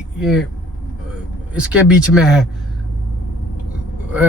इसके बीच में है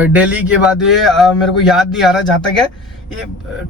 दिल्ली के बाद। ये मेरे को याद नहीं आ रहा, जहां तक है ये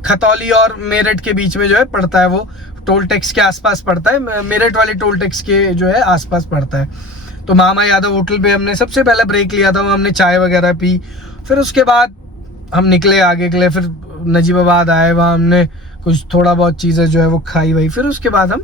खतौली और मेरठ के बीच में जो है पड़ता है, वो टोल टैक्स के आसपास पड़ता है, मेरठ वाले टोल टैक्स के जो है आसपास पड़ता है। तो मामा यादव होटल पे हमने सबसे पहले ब्रेक लिया था, वहाँ हमने चाय वगैरह पी। फिर उसके बाद हम निकले आगे के लिए, फिर नजीबाबाद आए, वहाँ हमने कुछ थोड़ा बहुत चीज़ें जो है वो खाई वाई। फिर उसके बाद हम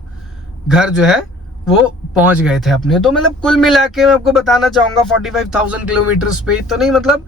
घर जो है वो पहुंच गए थे अपने। तो मतलब कुल मिला के मैं आपको बताना चाहूँगा 45,000 किलोमीटर पे तो नहीं, मतलब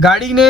गाड़ी ने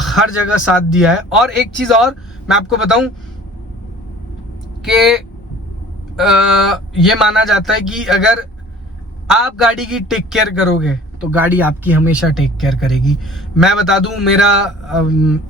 हर जगह साथ दिया है। और एक चीज़ और मैं आपको बताऊं कि ये माना जाता है कि अगर आप गाड़ी की टेक केयर करोगे तो गाड़ी आपकी हमेशा टेक केयर करेगी। मैं बता दूं, मेरा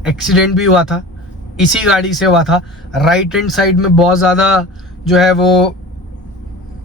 एक्सीडेंट भी हुआ था, इसी गाड़ी से हुआ था। राइट हैंड साइड में बहुत ज़्यादा जो है वो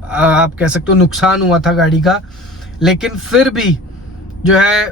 आप कह सकते हो नुकसान हुआ था गाड़ी का, लेकिन फिर भी जो है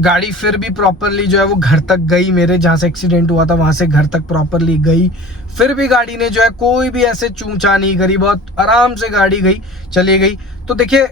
गाड़ी फिर भी प्रॉपरली जो है वो घर तक गई। मेरे जहाँ से एक्सीडेंट हुआ था वहाँ से घर तक प्रॉपरली गई। फिर भी गाड़ी ने जो है कोई भी ऐसे चूंचा नहीं करी, बहुत आराम से गाड़ी गई, चली गई। तो देखिए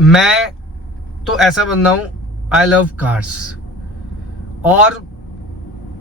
मैं तो ऐसा बंदा हूँ, आई लव कार्स, और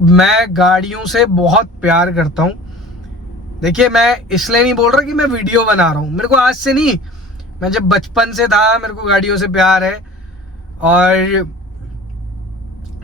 मैं गाड़ियों से बहुत प्यार करता हूँ। देखिए मैं इसलिए नहीं बोल रहा कि मैं वीडियो बना रहा हूँ, मेरे को आज से नहीं, मैं जब बचपन से था मेरे को गाड़ियों से प्यार है। और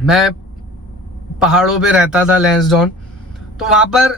मैं पहाड़ों पे रहता था लैंसडाउन, तो वहाँ पर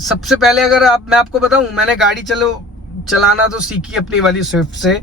सबसे पहले अगर मैं आपको बताऊँ, मैंने गाड़ी चलाना तो सीखी अपनी वाली स्विफ्ट से,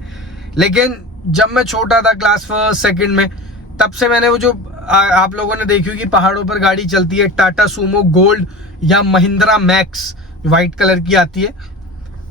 लेकिन जब मैं छोटा था क्लास 1st 2nd में, तब से मैंने वो जो आप लोगों ने देखी होगी पहाड़ों पर गाड़ी चलती है टाटा सूमो गोल्ड या महिंद्रा मैक्स वाइट कलर की आती है,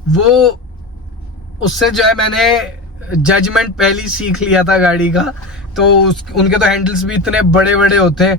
वो उससे जो है मैंने जजमेंट पहले ही सीख लिया था गाड़ी का, तो उनके तो हैंडल्स भी इतने बड़े बड़े होते हैं।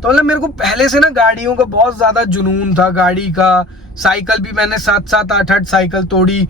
तो मतलब मेरे को पहले से ना गाड़ियों का बहुत ज़्यादा जुनून था, गाड़ी का। साइकिल भी मैंने 7-7 8-8 साइकिल तोड़ी,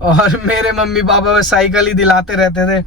और मेरे मम्मी पापा बस साइकिल ही दिलाते रहते थे।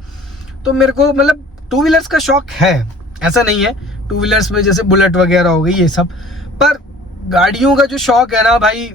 तो मेरे को मतलब टू व्हीलर्स का शौक है, ऐसा नहीं है। टू व्हीलर्स में जैसे बुलेट वगैरह हो गई ये सब, पर गाड़ियों का जो शौक है ना भाई,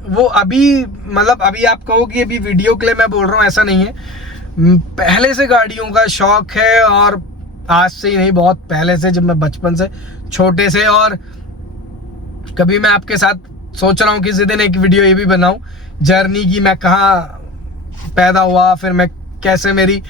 वो अभी मतलब अभी आप कहो कि अभी वीडियो के लिए मैं बोल रहा हूँ, ऐसा नहीं है। पहले से गाड़ियों का शौक है, और आज से ही नहीं, बहुत पहले से, जब मैं बचपन से छोटे से। और कभी मैं आपके साथ सोच रहा हूँ किसी दिन एक वीडियो ये भी बनाऊं, जर्नी की, मैं कहाँ पैदा हुआ, फिर मैं कैसे मेरी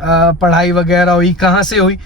पढ़ाई वगैरह हुई, कहाँ से हुई।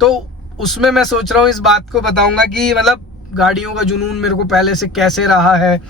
तो उसमें मैं सोच रहा हूँ इस बात को बताऊंगा कि मतलब गाड़ियों का जुनून मेरे को पहले से कैसे रहा है,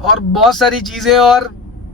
और बहुत सारी चीज़ें। और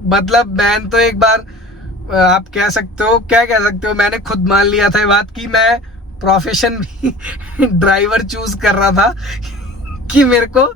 मतलब मैं तो एक बार आप कह सकते हो, क्या कह सकते हो, मैंने खुद मान लिया था ये बात कि मैं प्रोफेशन भी ड्राइवर चूज कर रहा था कि मेरे को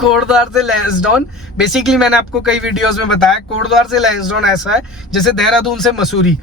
कोटद्वार से लैंसडाउन, बेसिकली मैंने आपको कई वीडियोस में बताया, कोटद्वार से लैंसडाउन ऐसा है जैसे देहरादून से मसूरी।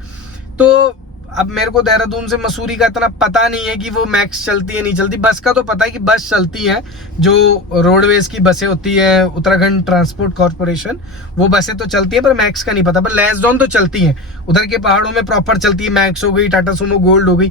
तो अब मेरे को देहरादून से मसूरी का इतना पता नहीं है कि वो मैक्स चलती है नहीं चलती। बस का तो पता है कि बस चलती है, जो रोडवेज की बसें होती है, उत्तराखंड ट्रांसपोर्ट कॉर्पोरेशन, वो बसें तो चलती है, पर मैक्स का नहीं पता। पर लैंसडाउन तो चलती है, उधर के पहाड़ों में प्रॉपर चलती है। मैक्स हो गई, टाटा सुमो गोल्ड हो गई।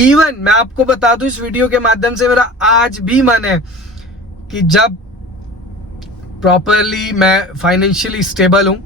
इवन मैं आपको बता दूं इस वीडियो के माध्यम से, मेरा आज भी मन है कि जब प्रॉपरली मैं फाइनेंशियली स्टेबल हूं,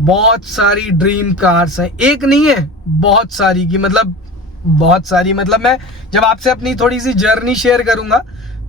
बहुत सारी ड्रीम कार्स हैं, एक नहीं है, बहुत सारी की मतलब बहुत सारी। मतलब मैं जब आपसे अपनी थोड़ी सी जर्नी शेयर करूंगा,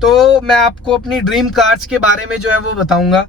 तो मैं आपको अपनी ड्रीम कार्स के बारे में जो है वो बताऊंगा।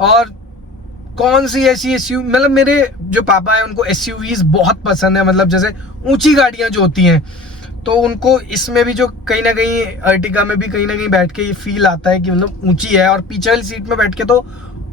और कौन सी ऐसी एसयू, मतलब मेरे जो पापा हैं उनको एसयूवीज बहुत पसंद है, मतलब जैसे ऊंची गाड़ियां जो होती हैं, तो उनको इसमें भी जो कहीं ना कहीं अर्टिगा में भी कहीं ना कहीं बैठ के ये फील आता है कि मतलब ऊंची है, और पीछे वाली सीट में बैठ के तो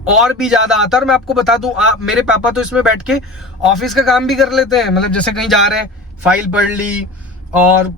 और भी ज्यादा आता है। और मैं आपको बता दूं, मेरे पापा तो इसमें बैठ के ऑफिस का काम भी कर लेते हैं, मतलब जैसे कहीं जा रहे हैं, फाइल पढ़ ली, और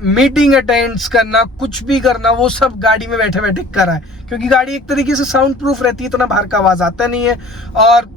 मीटिंग अटेंड करना, कुछ भी करना, वो सब गाड़ी में बैठे बैठे करा है। क्योंकि गाड़ी एक तरीके से साउंड प्रूफ रहती है, इतना बाहर का आवाज आता नहीं है, और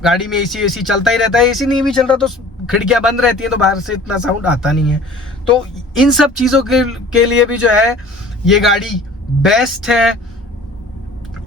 गाड़ी में एसी चलता ही रहता है। एसी नहीं भी चल रहा तो खिड़कियां बंद रहती हैं, तो बाहर से इतना साउंड आता नहीं है। तो इन सब चीजों के लिए भी जो है ये गाड़ी बेस्ट है,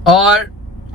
और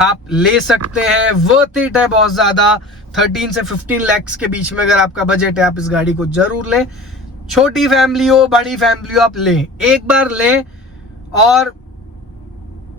आप ले सकते हैं, वर्थ इट है बहुत ज्यादा। 13 से 15 लाख के बीच में अगर आपका बजट है, आप इस गाड़ी को जरूर लें। छोटी फैमिली हो, बड़ी फैमिली हो, आप लें, एक बार लें, और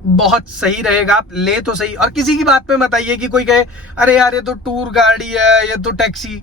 बहुत सही रहेगा। आप ले तो सही, और किसी की बात पे मत आइए कि कोई कहे अरे यार ये तो टूर गाड़ी है, ये तो टैक्सी।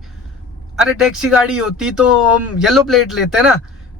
अरे टैक्सी गाड़ी होती तो हम येलो प्लेट लेते ना,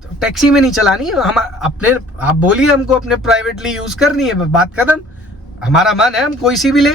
तो टैक्सी में नहीं चलानी है हम अपने। आप बोलिए हमको अपने प्राइवेटली यूज करनी है, बात खत्म। हमारा मन है हम कोई सी भी ले।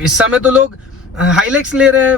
इस समय तो लोग हाइलेक्स ले रहे हैं,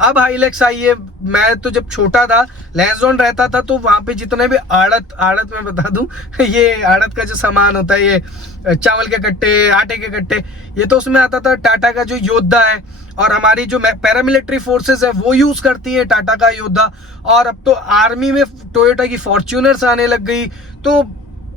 अब हाइलेक्स आई है। मैं तो जब छोटा था, लैंसडाउन रहता था, तो वहां पे जितने भी आड़त में बता दूं, ये आड़त का जो सामान होता है, ये चावल के कट्टे, आटे के कट्टे, ये तो उसमें आता था टाटा का जो योद्धा है, और हमारी जो पैरामिलिट्री फोर्सेस है वो यूज करती है टाटा का योद्धा। और अब तो आर्मी में टोयोटा की फॉर्च्यूनर्स आने लग गई। तो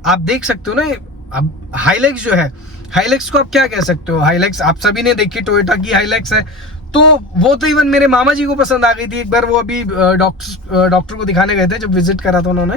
आप देख सकते हो ना, अब हाइलेक्स जो है, हाइलेक्स को आप क्या कह सकते हो, हाइलेक्स आप सभी ने देखी, टोयोटा की हाइलेक्स है। तो वो तो इवन मेरे मामा जी को पसंद आ गई थी। एक बार वो अभी डॉक्टर को दिखाने गए थे, जब विजिट करा था उन्होंने,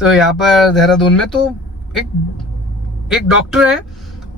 तो यहाँ पर देहरादून में, तो एक डॉक्टर है,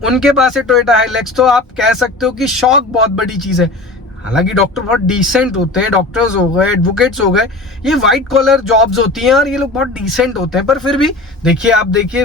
उनके पास है टोयोटा हाइलेक्स। तो आप कह सकते हो कि शौक बहुत बड़ी चीज है। हालांकि डॉक्टर बहुत डिसेंट होते हैं, डॉक्टर्स हो गए, एडवोकेट्स हो गए, ये व्हाइट कॉलर जॉब्स होती हैं, और ये लोग बहुत डिसेंट होते हैं। पर फिर भी देखिए, आप देखिए,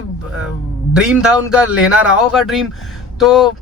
ड्रीम था उनका, लेना रहा होगा ड्रीम। तो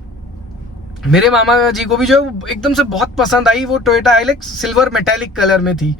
मेरे मामा जी को भी जो एकदम से बहुत पसंद आई वो Toyota Hilux, silver metallic colour में थी।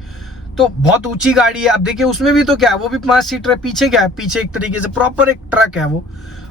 तो बहुत ऊंची गाड़ी है, आप देखिए उसमें भी तो क्या है, वो भी 5 सीटर है, पीछे क्या है, पीछे एक तरीके से प्रॉपर एक ट्रक है वो।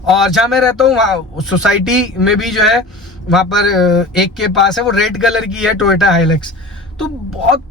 और जहाँ मैं रहता हूँ वहाँ सोसाइटी में भी जो है, वहाँ पर एक के पास है, वो रेड कलर की है टोयोटा हाइलेक्स। तो बहुत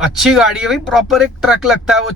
अच्छी गाड़ी है भाई, प्रॉपर एक ट्रक लगता है वो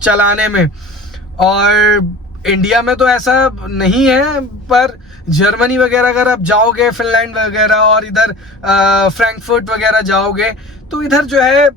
चलाने में। और इंडिया में तो ऐसा नहीं है, पर जर्मनी वगैरह अगर आप जाओगे, फिनलैंड वगैरह, और इधर फ्रैंकफर्ट वगैरह जाओगे, तो इधर जो है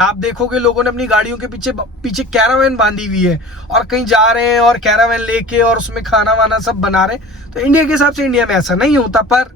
आप देखोगे लोगों ने अपनी गाड़ियों के पीछे कैरावैन बांधी हुई है, और कहीं जा रहे हैं और कैरावैन लेके, और उसमें खाना वाना सब बना रहे हैं। तो इंडिया के हिसाब से इंडिया में ऐसा नहीं होता। पर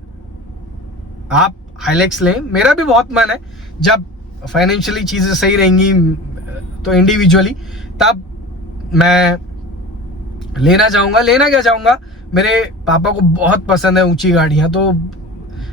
आप हाइलेक्स लें, मेरा भी बहुत मन है, जब फाइनेंशियली चीज़ें सही रहेंगी तो इंडिविजुअली, तब मैं लेना चाहूँगा। लेना क्या चाहूँगा, मेरे पापा को बहुत पसंद है ऊंची गाड़ियाँ, तो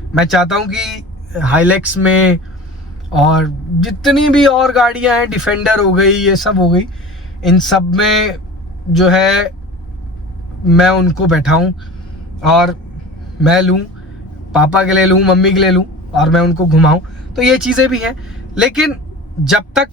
मैं चाहता हूँ कि हाइलैक्स में और जितनी भी और गाड़ियाँ हैं, डिफेंडर हो गई, ये सब हो गई, इन सब में जो है मैं उनको बैठाऊँ और मैं लूँ, पापा के लिए लूँ, मम्मी के लिए लूँ और मैं उनको घुमाऊँ। तो ये चीज़ें भी हैं, लेकिन जब तक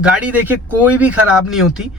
गाड़ी देखे कोई भी ख़राब नहीं होती।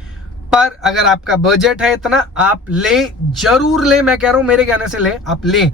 पर अगर आपका बजट है इतना, आप लें, जरूर लें। मैं कह रहा हूँ मेरे कहने से लें, आप लें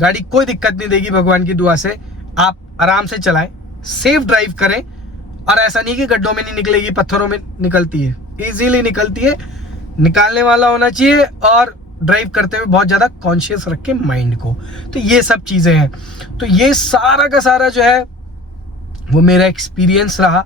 गाड़ी, कोई दिक्कत नहीं देगी भगवान की दुआ से। आप आराम से चलाएं, सेफ ड्राइव करें, और ऐसा नहीं कि गड्ढों में नहीं निकलेगी, पत्थरों में निकलती है, इजीली निकलती है। निकालने वाला होना चाहिए और ड्राइव करते हुए बहुत ज़्यादा कॉन्शियस रखें माइंड को। तो ये सब चीज़ें हैं। तो ये सारा का सारा जो है वो मेरा एक्सपीरियंस रहा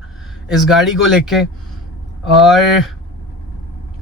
इस गाड़ी को लेके। और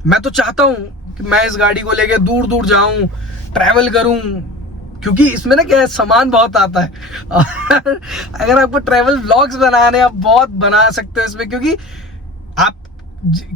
मैं तो चाहता हूँ कि मैं इस गाड़ी को लेके दूर दूर जाऊँ, ट्रैवल करूँ, क्योंकि इसमें ना क्या है, सामान बहुत आता है। और अगर आपको ट्रैवल व्लॉग्स बनाने, आप बहुत बना सकते हो इसमें, क्योंकि आप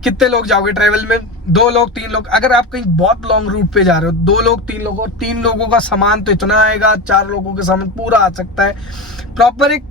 कितने लोग जाओगे ट्रैवल में, 2 लोग 3 लोग। अगर आप कहीं बहुत लॉन्ग रूट पे जा रहे हो, 2 लोग 3 लोगों का सामान तो इतना आएगा, 4 लोगों का सामान पूरा आ सकता है। प्रॉपर एक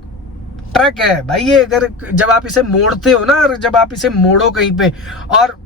ट्रक है भाई ये। अगर जब आप इसे मोड़ते हो ना, और जब आप इसे मोड़ो कहीं पे और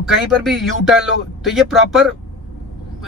कहीं पर भी यू टर्न लो, तो ये प्रॉपर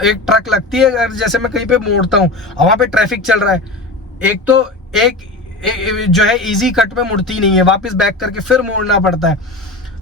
एक ट्रक लगती है। अगर जैसे मैं कहीं पे मोड़ता हूँ और वहाँ पे ट्रैफिक चल रहा है, एक जो है इजी कट में मुड़ती नहीं है, वापस बैक करके फिर मोड़ना पड़ता है,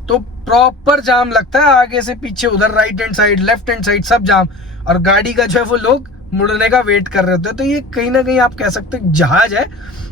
तो प्रॉपर जाम लगता है, आगे से पीछे, उधर right hand side, left hand side, सब जाम। और गाड़ी का जो है वो लोग मुड़ने का वेट कर रहे होते हैं। तो ये कहीं ना कहीं आप कह सकते हैं जहाज है।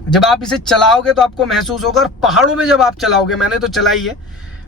जब आप इसे चलाओगे तो आपको महसूस होगा। और पहाड़ों में जब आप चलाओगे, मैंने तो चलाई है,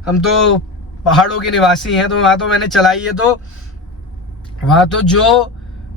हम तो पहाड़ों के निवासी हैं, तो वहाँ तो मैंने चलाई है, तो वहाँ तो जो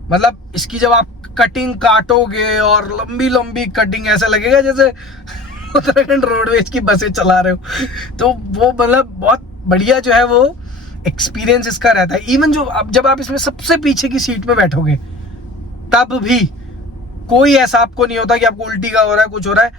मतलब इसकी जब आप कटिंग काटोगे, और लंबी लंबी कटिंग, ऐसा लगेगा जैसे उत्तराखंड रोडवेज की बसें चला रहे हो। तो वो मतलब बहुत बढ़िया जो है वो एक्सपीरियंस इसका रहता है। इवन जब आप इसमें सबसे पीछे की सीट में बैठोगे, तब भी कोई ऐसा आपको नहीं होता कि आपको उल्टी का हो रहा है, कुछ हो रहा है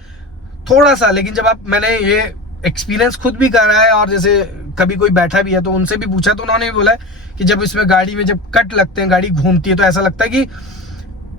थोड़ा सा। लेकिन जब मैंने ये एक्सपीरियंस खुद भी करा है, और जैसे कभी कोई बैठा भी है तो उनसे भी पूछा, तो उन्होंने भी बोला है कि जब इसमें गाड़ी में जब कट लगते हैं, गाड़ी घूमती है, तो ऐसा लगता है कि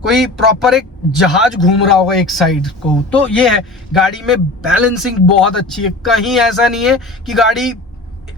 कोई प्रॉपर एक जहाज घूम रहा होगा एक साइड को। तो ये है, गाड़ी में बैलेंसिंग बहुत अच्छी है। कहीं ऐसा नहीं है कि गाड़ी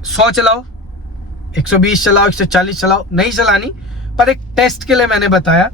100 चलाओ, 120 चलाओ, 140 चलाओ, नहीं चलानी। पर एक टेस्ट के लिए मैंने बताया,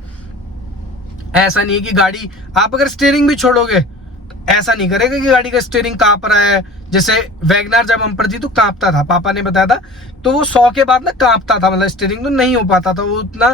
ऐसा नहीं है कि गाड़ी, आप अगर स्टीयरिंग भी छोड़ोगे तो ऐसा नहीं करेगा कि गाड़ी का स्टीयरिंग कांप रहा है। जैसे वैगनार जब हम पर थी तो कांपता था, पापा ने बताया था, तो वो 100 के बाद ना कांपता था, मतलब स्टीयरिंग तो नहीं हो पाता था, वो उतना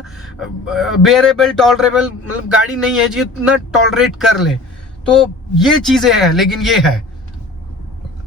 बेरेबल टॉलरेबल मतलब गाड़ी नहीं है जी, उतना टॉलरेट कर ले। तो ये चीजें हैं, लेकिन ये है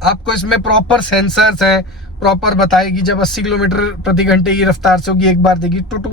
आपको इसमें प्रॉपर सेंसर्स हैं, प्रॉपर बताएगी जब 80 किलोमीटर प्रति घंटे की रफ्तार से होगी, एक बार देगी टूटू,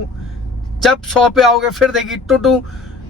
जब 100 पे आओगे फिर देगी टूटू,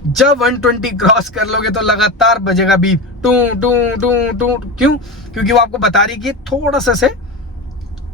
जब 120 क्रॉस कर लोगे तो लगातार बजेगा बीप, टू टू टू टू। क्यों? क्योंकि वो आपको बता रही कि थोड़ा सा से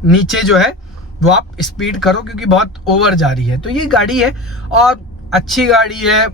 नीचे जो है वो आप स्पीड करो, क्योंकि बहुत ओवर जा रही है। तो ये गाड़ी है और अच्छी गाड़ी है।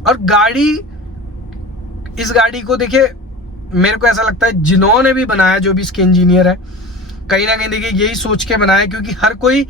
और इस गाड़ी को देखिए, मेरे को ऐसा लगता है जिन्होंने भी बनाया, जो भी इसके इंजीनियर है, कहीं ना कहीं देखिए यही सोच के बनाया, क्योंकि हर कोई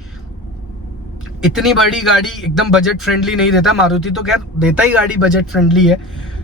इतनी बड़ी गाड़ी एकदम बजट फ्रेंडली नहीं देता। मारुति तो खैर देता ही गाड़ी बजट फ्रेंडली है,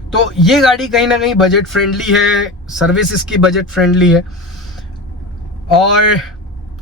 तो ये गाड़ी कहीं ना कहीं बजट फ्रेंडली है, सर्विस इसकी बजट फ्रेंडली है, और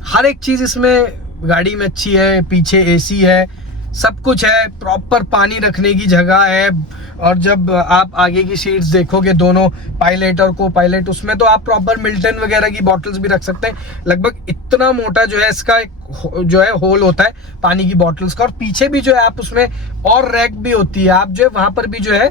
हर एक चीज़ इसमें गाड़ी में अच्छी है। पीछे एसी है, सब कुछ है, प्रॉपर पानी रखने की जगह है। और जब आप आगे की सीट्स देखोगे, दोनों पायलट और को पायलट, उसमें तो आप प्रॉपर मिल्टन वगैरह की बॉटल्स भी रख सकते हैं। लगभग इतना मोटा जो है इसका एक जो है होल होता है पानी की बॉटल्स का। और पीछे भी जो है आप उसमें और रैक भी होती है, आप जो है वहां पर भी जो है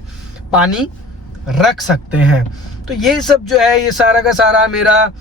पानी रख सकते हैं। तो ये सब जो है, ये सारा का सारा मेरा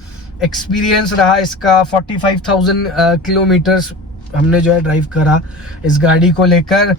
एक्सपीरियंस रहा इसका। 45,000 किलोमीटर्स हमने जो है ड्राइव करा इस गाड़ी को लेकर,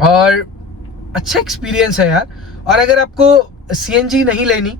और अच्छा एक्सपीरियंस है यार। और अगर आपको सीएनजी नहीं लेनी,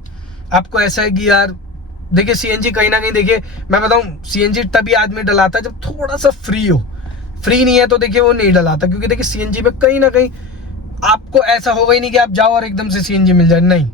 आपको ऐसा है कि यार देखिए सीएनजी कहीं ना कहीं, देखिए मैं बताऊं, सीएनजी तभी आदमी डलाता है जब थोड़ा सा फ्री हो। फ्री नहीं है तो देखिए वो नहीं डलाता, क्योंकि देखिए सीएनजी पे कहीं ना कहीं आपको ऐसा होगा ही नहीं कि आप जाओ और एकदम से सीएनजी मिल जाए, नहीं।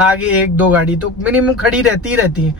आगे 1-2 गाड़ी तो मिनिमम खड़ी रहती है,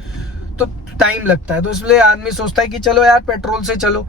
तो टाइम लगता है। तो इसलिए आदमी सोचता है कि चलो यार पेट्रोल से चलो।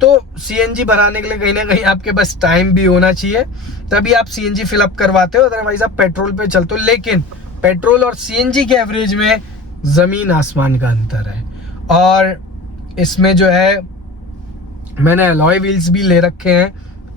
तो सीएनजी भराने के लिए कहीं ना कहीं आपके पास टाइम भी होना चाहिए, तभी आप सीएनजी फिलअप करवाते हो, अदरवाइज आप पेट्रोल पे चलते हो। लेकिन पेट्रोल और सीएनजी के एवरेज में जमीन आसमान का अंतर है। और इसमें जो है मैंने अलॉय व्हील्स भी ले रखे हैं,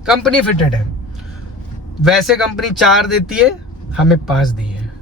कंपनी फिटेड है। वैसे कंपनी 4 देती है, हमें 5 दी है।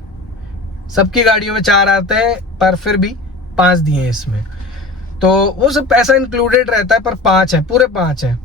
सबकी गाड़ियों में 4 आते हैं, पर फिर भी 5 दिए हैं इसमें। तो वो सब पैसा इंक्लूडेड रहता है, पर 5 है, पूरे 5 है।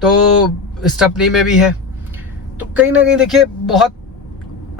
तो स्टेपनी में भी है। तो कहीं ना कहीं देखिए बहुत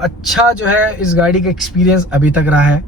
अच्छा जो है इस गाड़ी का एक्सपीरियंस अभी तक रहा है।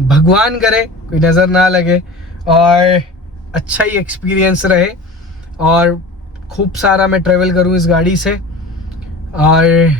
भगवान करे कोई नज़र ना लगे और अच्छा ही एक्सपीरियंस रहे, और खूब सारा मैं ट्रेवल करूं इस गाड़ी से। और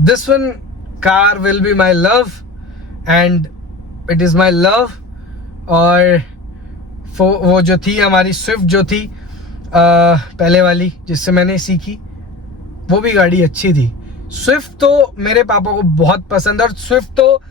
this one car will be my love and it is my love. और वो जो थी हमारी स्विफ्ट जो थी पहले वाली जिससे मैंने सीखी, वो भी गाड़ी अच्छी थी। स्विफ्ट तो मेरे पापा को बहुत पसंद है, और स्विफ्ट तो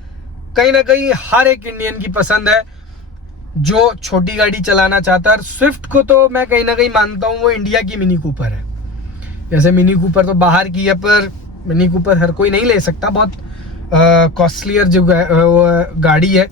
कहीं ना कहीं हर एक इंडियन की पसंद है जो छोटी गाड़ी चलाना चाहता है। स्विफ्ट को तो मैं कहीं ना कहीं मानता हूँ वो इंडिया की मिनी कूपर है। जैसे मिनी कूपर तो बाहर की है, पर मिनी कूपर हर कोई नहीं ले सकता, बहुत कॉस्टलियर जो गाड़ी है।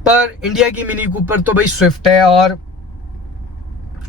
पर इंडिया की मिनी कूपर तो भाई स्विफ्ट है, और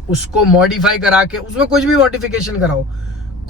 उसको मॉडिफाई करा के उसमें कुछ भी मॉडिफिकेशन कराओ,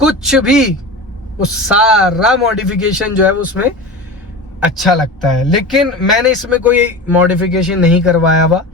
कुछ भी, वो सारा मॉडिफिकेशन जो है वो उसमें अच्छा लगता है। लेकिन मैंने इसमें कोई मॉडिफिकेशन नहीं करवाया हुआ,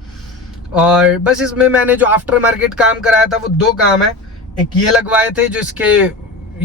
और बस इसमें मैंने जो आफ्टर मार्केट काम कराया था वो 2 काम है। एक ये लगवाए थे जो इसके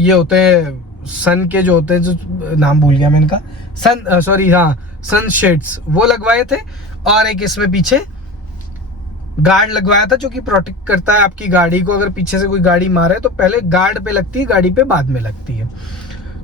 ये होते हैं सन के, जो होते हैं, जो नाम भूल गया मैं इनका, सन शेड्स, वो लगवाए थे। और एक इसमें पीछे गार्ड लगवाया था जो कि प्रोटेक्ट करता है आपकी गाड़ी को। अगर पीछे से कोई गाड़ी मारे तो पहले गार्ड पे लगती है, गाड़ी पे बाद में लगती है।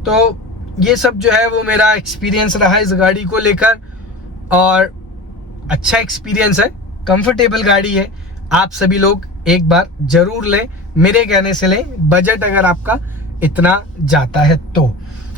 तो ये सब जो है वो मेरा एक्सपीरियंस रहा इस गाड़ी को लेकर, और अच्छा एक्सपीरियंस है, कंफर्टेबल गाड़ी है। आप सभी लोग एक बार जरूर लें, मेरे कहने से लें, बजट अगर आपका इतना जाता है तो।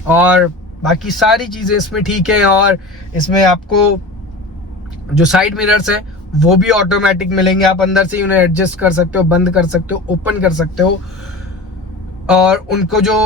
और बाकी सारी चीज़ें इसमें ठीक है। और इसमें आपको जो साइड मिरर्स हैं वो भी ऑटोमेटिक मिलेंगे, आप अंदर से ही उन्हें एडजस्ट कर सकते हो, बंद कर सकते हो, ओपन कर सकते हो। और उनको जो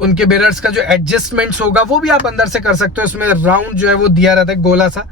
उनके मिरर्स का जो एडजस्टमेंट्स होगा वो भी आप अंदर से कर सकते हो। इसमें राउंड जो है वो दिया रहता है, गोला सा।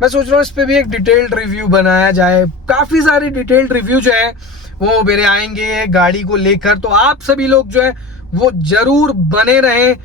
मैं सोच रहा हूँ इस पर भी एक डिटेल्ड रिव्यू बनाया जाए। काफ़ी सारे डिटेल्ड रिव्यू जो है वो मेरे आएंगे गाड़ी को लेकर, तो आप सभी लोग जो है वो जरूर बने रहें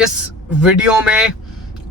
इस वीडियो में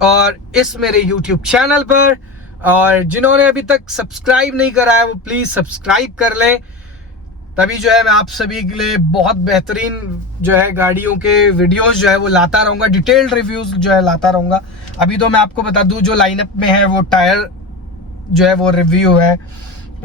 और इस मेरे YouTube चैनल पर। और जिन्होंने अभी तक सब्सक्राइब नहीं करा है वो प्लीज़ सब्सक्राइब कर लें, तभी जो है मैं आप सभी के लिए बहुत बेहतरीन जो है गाड़ियों के वीडियोस जो है वो लाता रहूँगा, डिटेल्ड रिव्यूज़ जो है लाता रहूँगा। अभी तो मैं आपको बता दूँ जो लाइनअप में है वो टायर जो है वो रिव्यू है,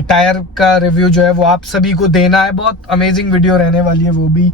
टायर का रिव्यू जो है वो आप सभी को देना है। बहुत अमेजिंग वीडियो रहने वाली है वो भी,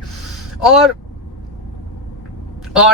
और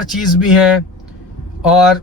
चीज़ भी है। और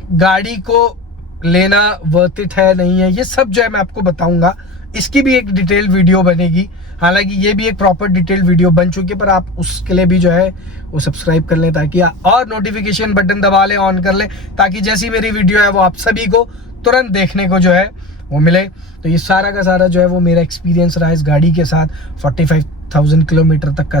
गाड़ी को लेना वर्थ इट है नहीं है, ये सब जो है मैं आपको बताऊंगा। इसकी भी एक डिटेल वीडियो बनेगी, हालांकि ये भी एक प्रॉपर डिटेल वीडियो बन चुकी है, पर आप उसके लिए भी जो है वो सब्सक्राइब कर लें ताकि और नोटिफिकेशन बटन दबा लें, ऑन कर लें, ताकि जैसी मेरी वीडियो है वो आप सभी को तुरंत देखने को जो है वो मिले। तो ये सारा का सारा जो है वो मेरा एक्सपीरियंस रहा इस गाड़ी के साथ। 45,000 किलोमीटर तक का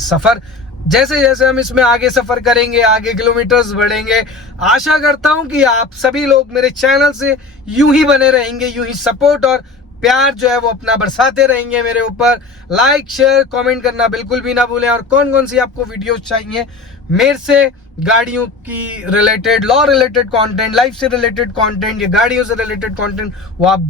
सफ़र, जैसे जैसे हम इसमें आगे सफ़र करेंगे, आगे किलोमीटर्स बढ़ेंगे, आशा करता हूं कि आप सभी लोग मेरे चैनल से यूं ही बने रहेंगे, यूं ही सपोर्ट और प्यार जो है वो अपना बरसाते रहेंगे मेरे ऊपर। लाइक शेयर कमेंट करना बिल्कुल भी ना भूलें। और कौन कौन सी आपको वीडियोस चाहिए मेरे से, गाड़ियों की related, law related content, life से रिलेटेड कंटेंट या गाड़ियों से रिलेटेड कंटेंट, वो आप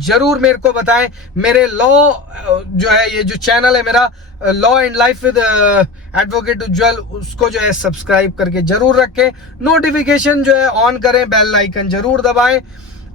जरूर मेरे को बताएं। मेरे लॉ जो है ये जो चैनल है मेरा law and life with advocate Ujjwal, उसको जो है सब्सक्राइब करके जरूर रखें, नोटिफिकेशन जो है ऑन करें, बेल आइकन जरूर दबाएं,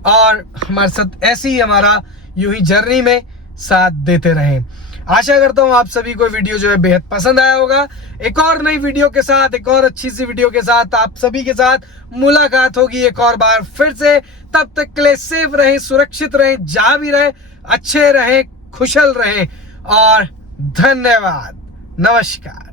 और हमारे साथ ऐसे ही हमारा यूं ही जर्नी में साथ देते रहें। आशा करता हूं आप सभी को वीडियो जो है बेहद पसंद आया होगा। एक और नई वीडियो के साथ, एक और अच्छी सी वीडियो के साथ आप सभी के साथ मुलाकात होगी एक और बार फिर से। तब तक के लिए सेफ रहें, सुरक्षित रहें, जहां भी रहें अच्छे रहें, खुशल रहें, और धन्यवाद, नमस्कार।